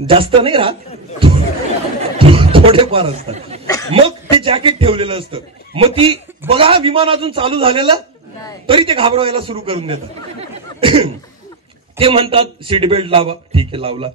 जास्त नाही राहत, थोडेफार असतात. मग ते जॅकेट ठेवलेलं असतं. मग ती बघा, विमान अजून चालू झालेलं तरी ते घाबरवायला सुरू करून देतात. ते म्हणतात सीट बेल्ट लावा, ठीक आहे लावला.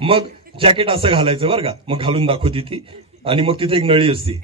मग जॅकेट असं घालायचं बरं का, मग घालून दाखवती ती. आणि मग तिथे एक नळी असते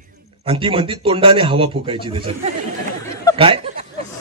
आणि ती म्हणते तोंडाने हवा फुकायची त्याच्यात. काय?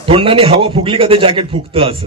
तोंडाने हवा फुकली का ते जॅकेट फुकतं असं.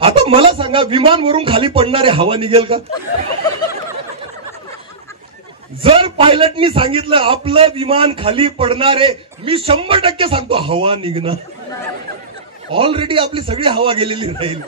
आता मला सांगा, विमान वरून खाली पडणारे हवा निघेल का? जर पायलटनी सांगितलं आपलं विमान खाली पडणारे, मी 100% सांगतो हवा निघणार. ऑलरेडी आपली सगळी हवा गेलेली राहील.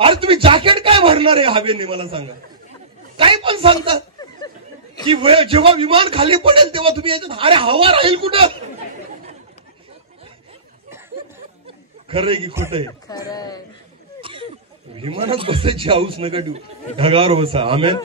अरे तुम्ही जॅकेट काय भरणार आहे हवेने, मला सांगा. काही पण सांगतात की जेव्हा विमान खाली पडेल तेव्हा तुम्ही याच्यात, अरे हवा राहील कुठं? खरंय की खोटंय? विमानात बसायची हौस नका ठेवू, ढगावर बसा. आमेन.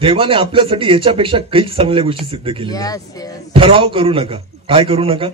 देवाने आपल्यासाठी याच्यापेक्षा काहीच चांगल्या गोष्टी सिद्ध केल्या. ठराव करू नका. काय करू नका?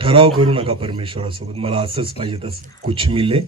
ठराव करू नका परमेश्वरासोबत, मला असंच पाहिजे तसं. कुछ मिले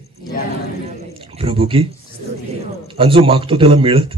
प्रभू की. आणि जो मागतो त्याला मिळत,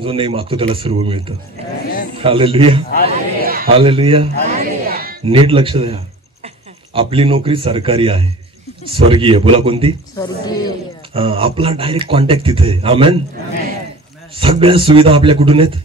जो नाही मागतो त्याला सर्व मिळतं. Hallelujah, hallelujah. नीट लक्ष द्या. आपली नोकरी सरकारी आहे, स्वर्गीय. बोला कोणती? आपला डायरेक्ट कॉन्टॅक्ट तिथे आहे. आमेन. सगळ्या सुविधा आपल्या कुठून आहेत?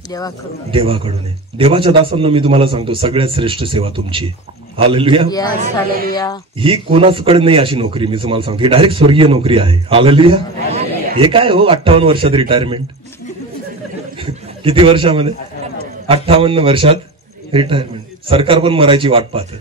देवाकडून आहे. देवाच्या दासांना मी तुम्हाला सांगतो, सगळ्यात श्रेष्ठ सेवा तुमची आहे. हालेलुया. ही कोणाकडे नाही अशी नोकरी, मी तुम्हाला सांगतो, ही डायरेक्ट स्वर्गीय नोकरी आहे. हालेलुया. हे काय हो, 58 वर्षात रिटायरमेंट. किती वर्षामध्ये? 58 वर्षात रिटायरमेंट. सरकार पण मरायची वाट पाहत.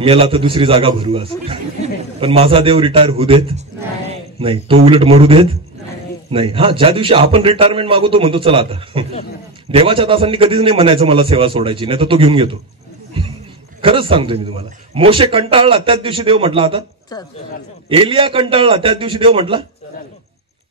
मेला तर दुसरी जागा भरू असं. पण माझा देव रिटायर होऊ देत नाही, तो उलट मरू देत नाही. हा, ज्या दिवशी आपण रिटायरमेंट मागवतो म्हणतो चला आता, देवाच्या दासांनी कधीच नाही म्हणायचं मला सेवा सोडायची, नाही तर तो घेऊन घेतो. खरंच सांगतोय मी तुम्हाला. मोशे कंटाळला त्याच दिवशी देव म्हटला आता. एलिया कंटाळला त्याच दिवशी देव म्हटला.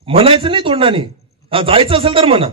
म्हणायचं नाही तोंडाने, जायचं असेल तर म्हणा.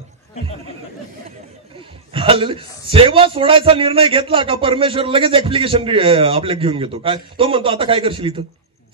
सेवा सोडायचा निर्णय घेतला का परमेश्वर लगेच ऍप्लिकेशन आपल्या घेऊन घेतो. काय तो म्हणतो आता काय करशील इथं,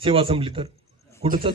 सेवा संपली तर कुठं चल.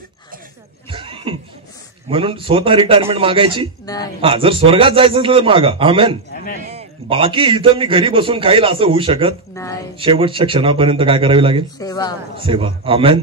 म्हणून स्वतः रिटायरमेंट मागायची. हा, जर स्वर्गात जायचं असेल तर मागा. आमेन. बाकी इथं मी घरी बसून खाईल असं होऊ शकत नाही. शेवटच्या क्षणापर्यंत काय करावी लागेल, सेवा. आमेन.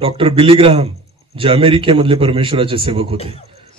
डॉक्टर बिली ग्राहम जे अमेरिकेमधले परमेश्वराचे सेवक होते,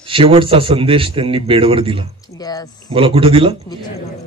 शेवटचा संदेश त्यांनी बेडवर दिला. मला कुठं दिला,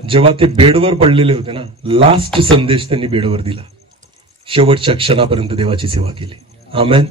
जेव्हा ते बेडवर पडलेले होते ना, लास्ट संदेश त्यांनी बेडवर दिला. शेवटच्या क्षणापर्यंत देवाची सेवा केली. आमेन.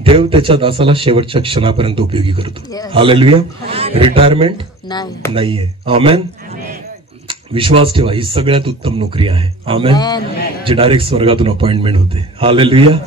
देव त्याच्या दासाला शेवटच्या क्षणापर्यंत उपयोगी करतो. हालेलुया. रिटायरमेंट नाहीये. आमेन. विश्वास ठेवा, ही सगळ्यात उत्तम नोकरी आहे. आमेन. जी डायरेक्ट स्वर्गातून अपॉइंटमेंट होते. हालेलुया.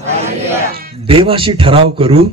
देवाशी ठराव करू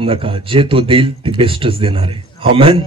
नका, जे तो देईल ते बेस्टच देणार आहे. आमेन.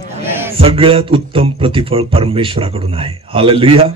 सगळ्यात उत्तम प्रतिफळ परमेश्वराकडून आहे. हालेलुया.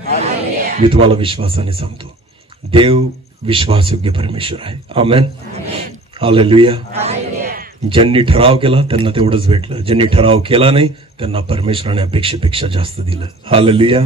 मी तुम्हाला विश्वासाने सांगतो, देव विश्वासयोग्य परमेश्वर आहे. आमेन. हालेलुया. ज्यांनी ठराव केला त्यांना तेवढंच भेटलं, ज्यांनी ठराव केला नाही त्यांना परमेश्वराने अपेक्षेपेक्षा जास्त दिलं. हालेलुया.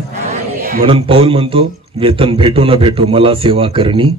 म्हणून पौल म्हणतो, वेतन भेटो न भेटो मला सेवा करणी,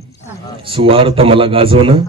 सुवार्थ मला गाजवणं,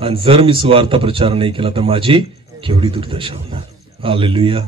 आणि जर मी सुवार्थ प्रचार नाही केला तर माझी केवढी दुर्दशा होणार. हालेलुया.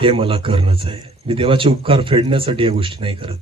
हे मला करणंच आहे. मी देवाचे उपकार फेडण्यासाठी या गोष्टी नाही करत,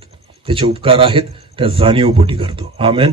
त्याचे उपकार आहेत त्या जाणीवपोटी करतो. आमेन.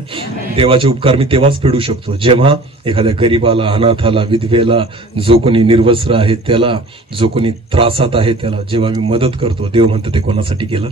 देवाचे उपकार मी तेव्हाच फेडू शकतो जेव्हा एखाद्या गरीबाला, अनाथाला, विधवेला, जो कोणी निर्वस्त्र आहे त्याला, जो कोणी त्रासात आहे त्याला जेव्हा मी मदत करतो, देव म्हणतो ते कोणासाठी केलं,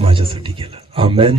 माझ्यासाठी केलं. आमेन.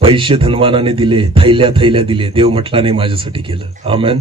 पैसे धनवानाने दिले, थैल्या थैल्या दिले, देव म्हटला नाही माझ्यासाठी केलं. आमेन.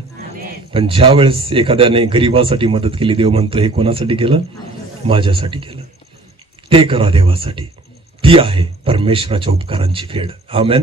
पण ज्या वेळेस एखाद्याने गरीबासाठी मदत केली, देव म्हणतो हे कोणासाठी केलं, माझ्यासाठी केलं. ते करा देवासाठी. ती आहे परमेश्वराच्या उपकारांची फेड. आमेन.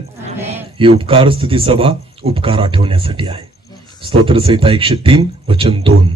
ही उपकार स्तुती सभा उपकार आठवण्यासाठी आहे. स्तोत्रसंहिता 103 वचन 2.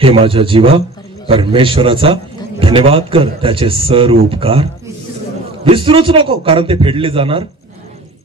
हे माझ्या जीवा परमेश्वराचा धन्यवाद कर, त्याचे सर्व उपकार विसरूच नको, कारण ते फेडले जाणार.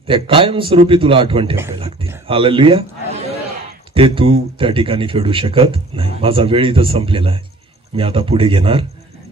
ते कायमस्वरूपी तुला आठवण ठेवावे लागतील. हालेलुया. ते तू त्या ठिकाणी फेडू शकत नाही. माझा वेळ इथं संपलेला आहे, मी आता पुढे घेणार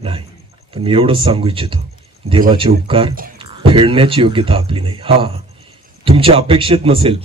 नाही. पण मी एवढंच सांगू इच्छितो, देवाचे उपकार फेडण्याची योग्यता आपली नाही. हा, तुमच्या अपेक्षित नसेल,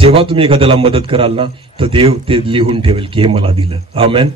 जेव्हा तुम्ही एखाद्याला मदत कराल ना, तर देव ते लिहून ठेवेल की हे मला दिलं. आमेन.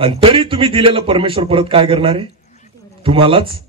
आणि तरी तुम्ही दिलेलं परमेश्वर परत काय करणार आहे, तुम्हालाच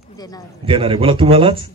देणार आहे. बोला, तुम्हालाच.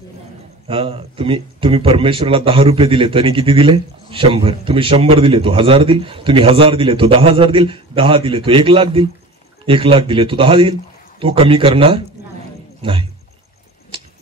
हा, तुम्ही परमेश्वराला 10 रुपये दिले, तरी किती दिले, 100. तुम्ही 100 दिले तो 1000 दिल, तुम्ही 1000 दिले तो 10,000 दिल, 10 दिले तो 1 लाख दिल, 1 लाख दिले तो 10 देईल. तो कमी करणार नाही.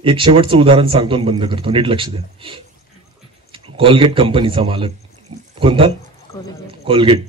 एक शेवटचं उदाहरण सांगतो, बंद करतो, नीट लक्ष द्या. कोलगेट कंपनीचा मालक कोणता, कोलगेट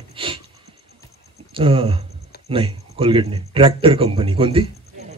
नाही, कोलगेट नाही, ट्रॅक्टर कंपनी. कोणती,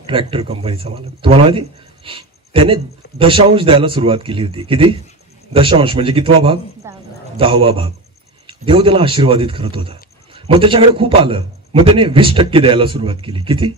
ट्रॅक्टर कंपनीचा मालक. तुम्हाला माहिती, त्याने दशांश द्यायला सुरुवात केली होती. किती, दशांश म्हणजे कितवा भाग, 10वा भाग. देव त्याला आशीर्वादित करत होता. मग त्याच्याकडे खूप आलं, मग त्याने 20% द्यायला सुरुवात केली. किती,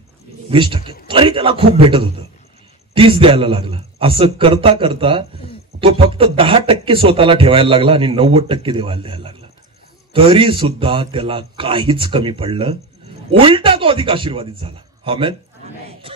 20%. तरी त्याला खूप भेटत होतं. 30 द्यायला लागला. असं करता करता तो फक्त 10% स्वतःला ठेवायला लागला आणि 90% देवाला द्यायला लागला. तरी सुद्धा त्याला काहीच कमी पडलं, उलटा तो अधिक आशीर्वादित झाला. आमेन.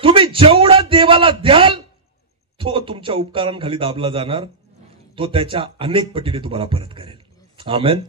तुम्ही जेवढा देवाला द्याल तो तुमच्या उपकारांखाली दाबला जाणार, तो त्याच्या अनेक पटीने तुम्हाला परत करेल. आमेन.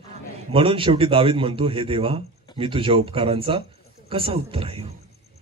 म्हणून शेवटी दावीद म्हणतो, हे देवा, मी तुझ्या उपकारांचा कसा उत्तर आहे,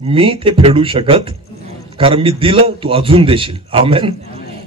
मी ते फेडू शकत, कारण मी दिलं तू अजून देशील. आमेन.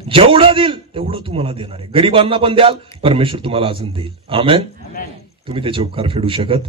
जेवढं देईल तेवढं तुम्हाला देणार आहे. गरिबांना पण द्याल, परमेश्वर तुम्हाला अजून देईल. आमेन. तुम्ही त्याचे उपकार फेडू शकत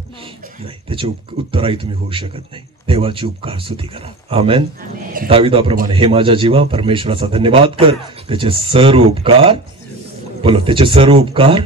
नाही, त्याचे उत्तरही तुम्ही होऊ शकत नाही. देवाची उपकार स्तुती करा. आमेन. दाविदाप्रमाणे, हे माझ्या जीवा परमेश्वराचा धन्यवाद कर, त्याचे सर्व उपकार, बोलो, त्याचे सर्व उपकार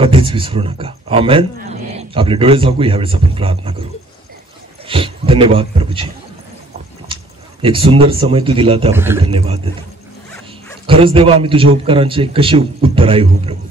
कधीच विसरू नका. आमेन. आपले डोळे झाकू, यावेळेस आपण प्रार्थना करू. धन्यवाद प्रभूजी, एक सुंदर समय तू दिला त्याबद्दल धन्यवाद देतो. खरंच देवा, आम्ही तुझ्या उपकारांचे कसे उत्तराई हो प्रभू.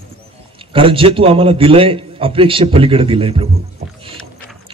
कारण जे तू आम्हाला दिलंय अपेक्षे पलीकडे दिलंय प्रभू.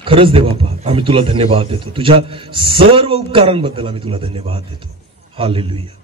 खरंच दे बाबा, आम्ही तुला धन्यवाद देतो. तुझ्या सर्व उपकारांबद्दल आम्ही तुला धन्यवाद देतो. हालेलुया.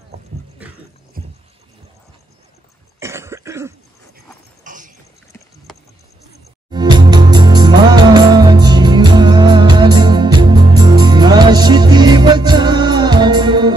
नाशिती बचाओ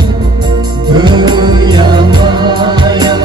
दया माया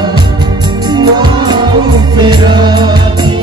माओ फेराती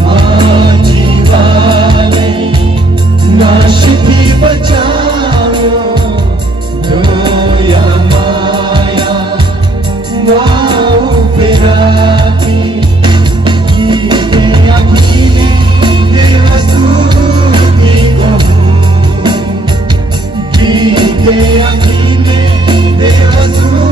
माझी वाले नाशिती बचाओ दया माया माओ फेराती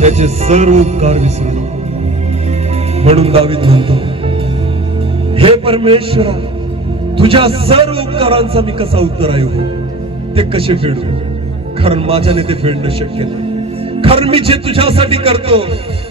त्याचे सर्व उपकार विसरू नको. म्हणून दावीद म्हणतो, हे परमेश्वरा, तुझ्या सर्व उपकारांचा मी कसा उत्तराई हो, ते कसे फेडू? कारण माझ्याने ते फेडणं शक्य नाही. कारण मी जे तुझ्यासाठी करतो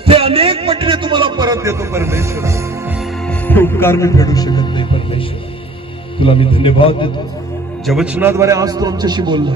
ते अनेक पटीने तुम्हाला परत देतो परमेश्वरा. हे उपकार मी फेडू शकत नाही परमेश्वरा. तुला मी धन्यवाद देतो. ज्या वचनाद्वारे आज तू आमच्याशी बोलला,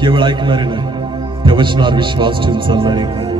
केवळ ऐकणारे नाही, त्या वचनावर विश्वास ठेवून चालणारे.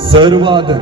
सर्व आदर,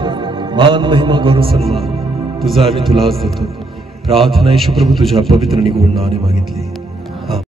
मान, महिमा, गौरव, सन्मान तुझा आम्ही तुलाच देतो. प्रार्थना येशू प्रभू तुझ्या पवित्र निगुण नावाने मागितली.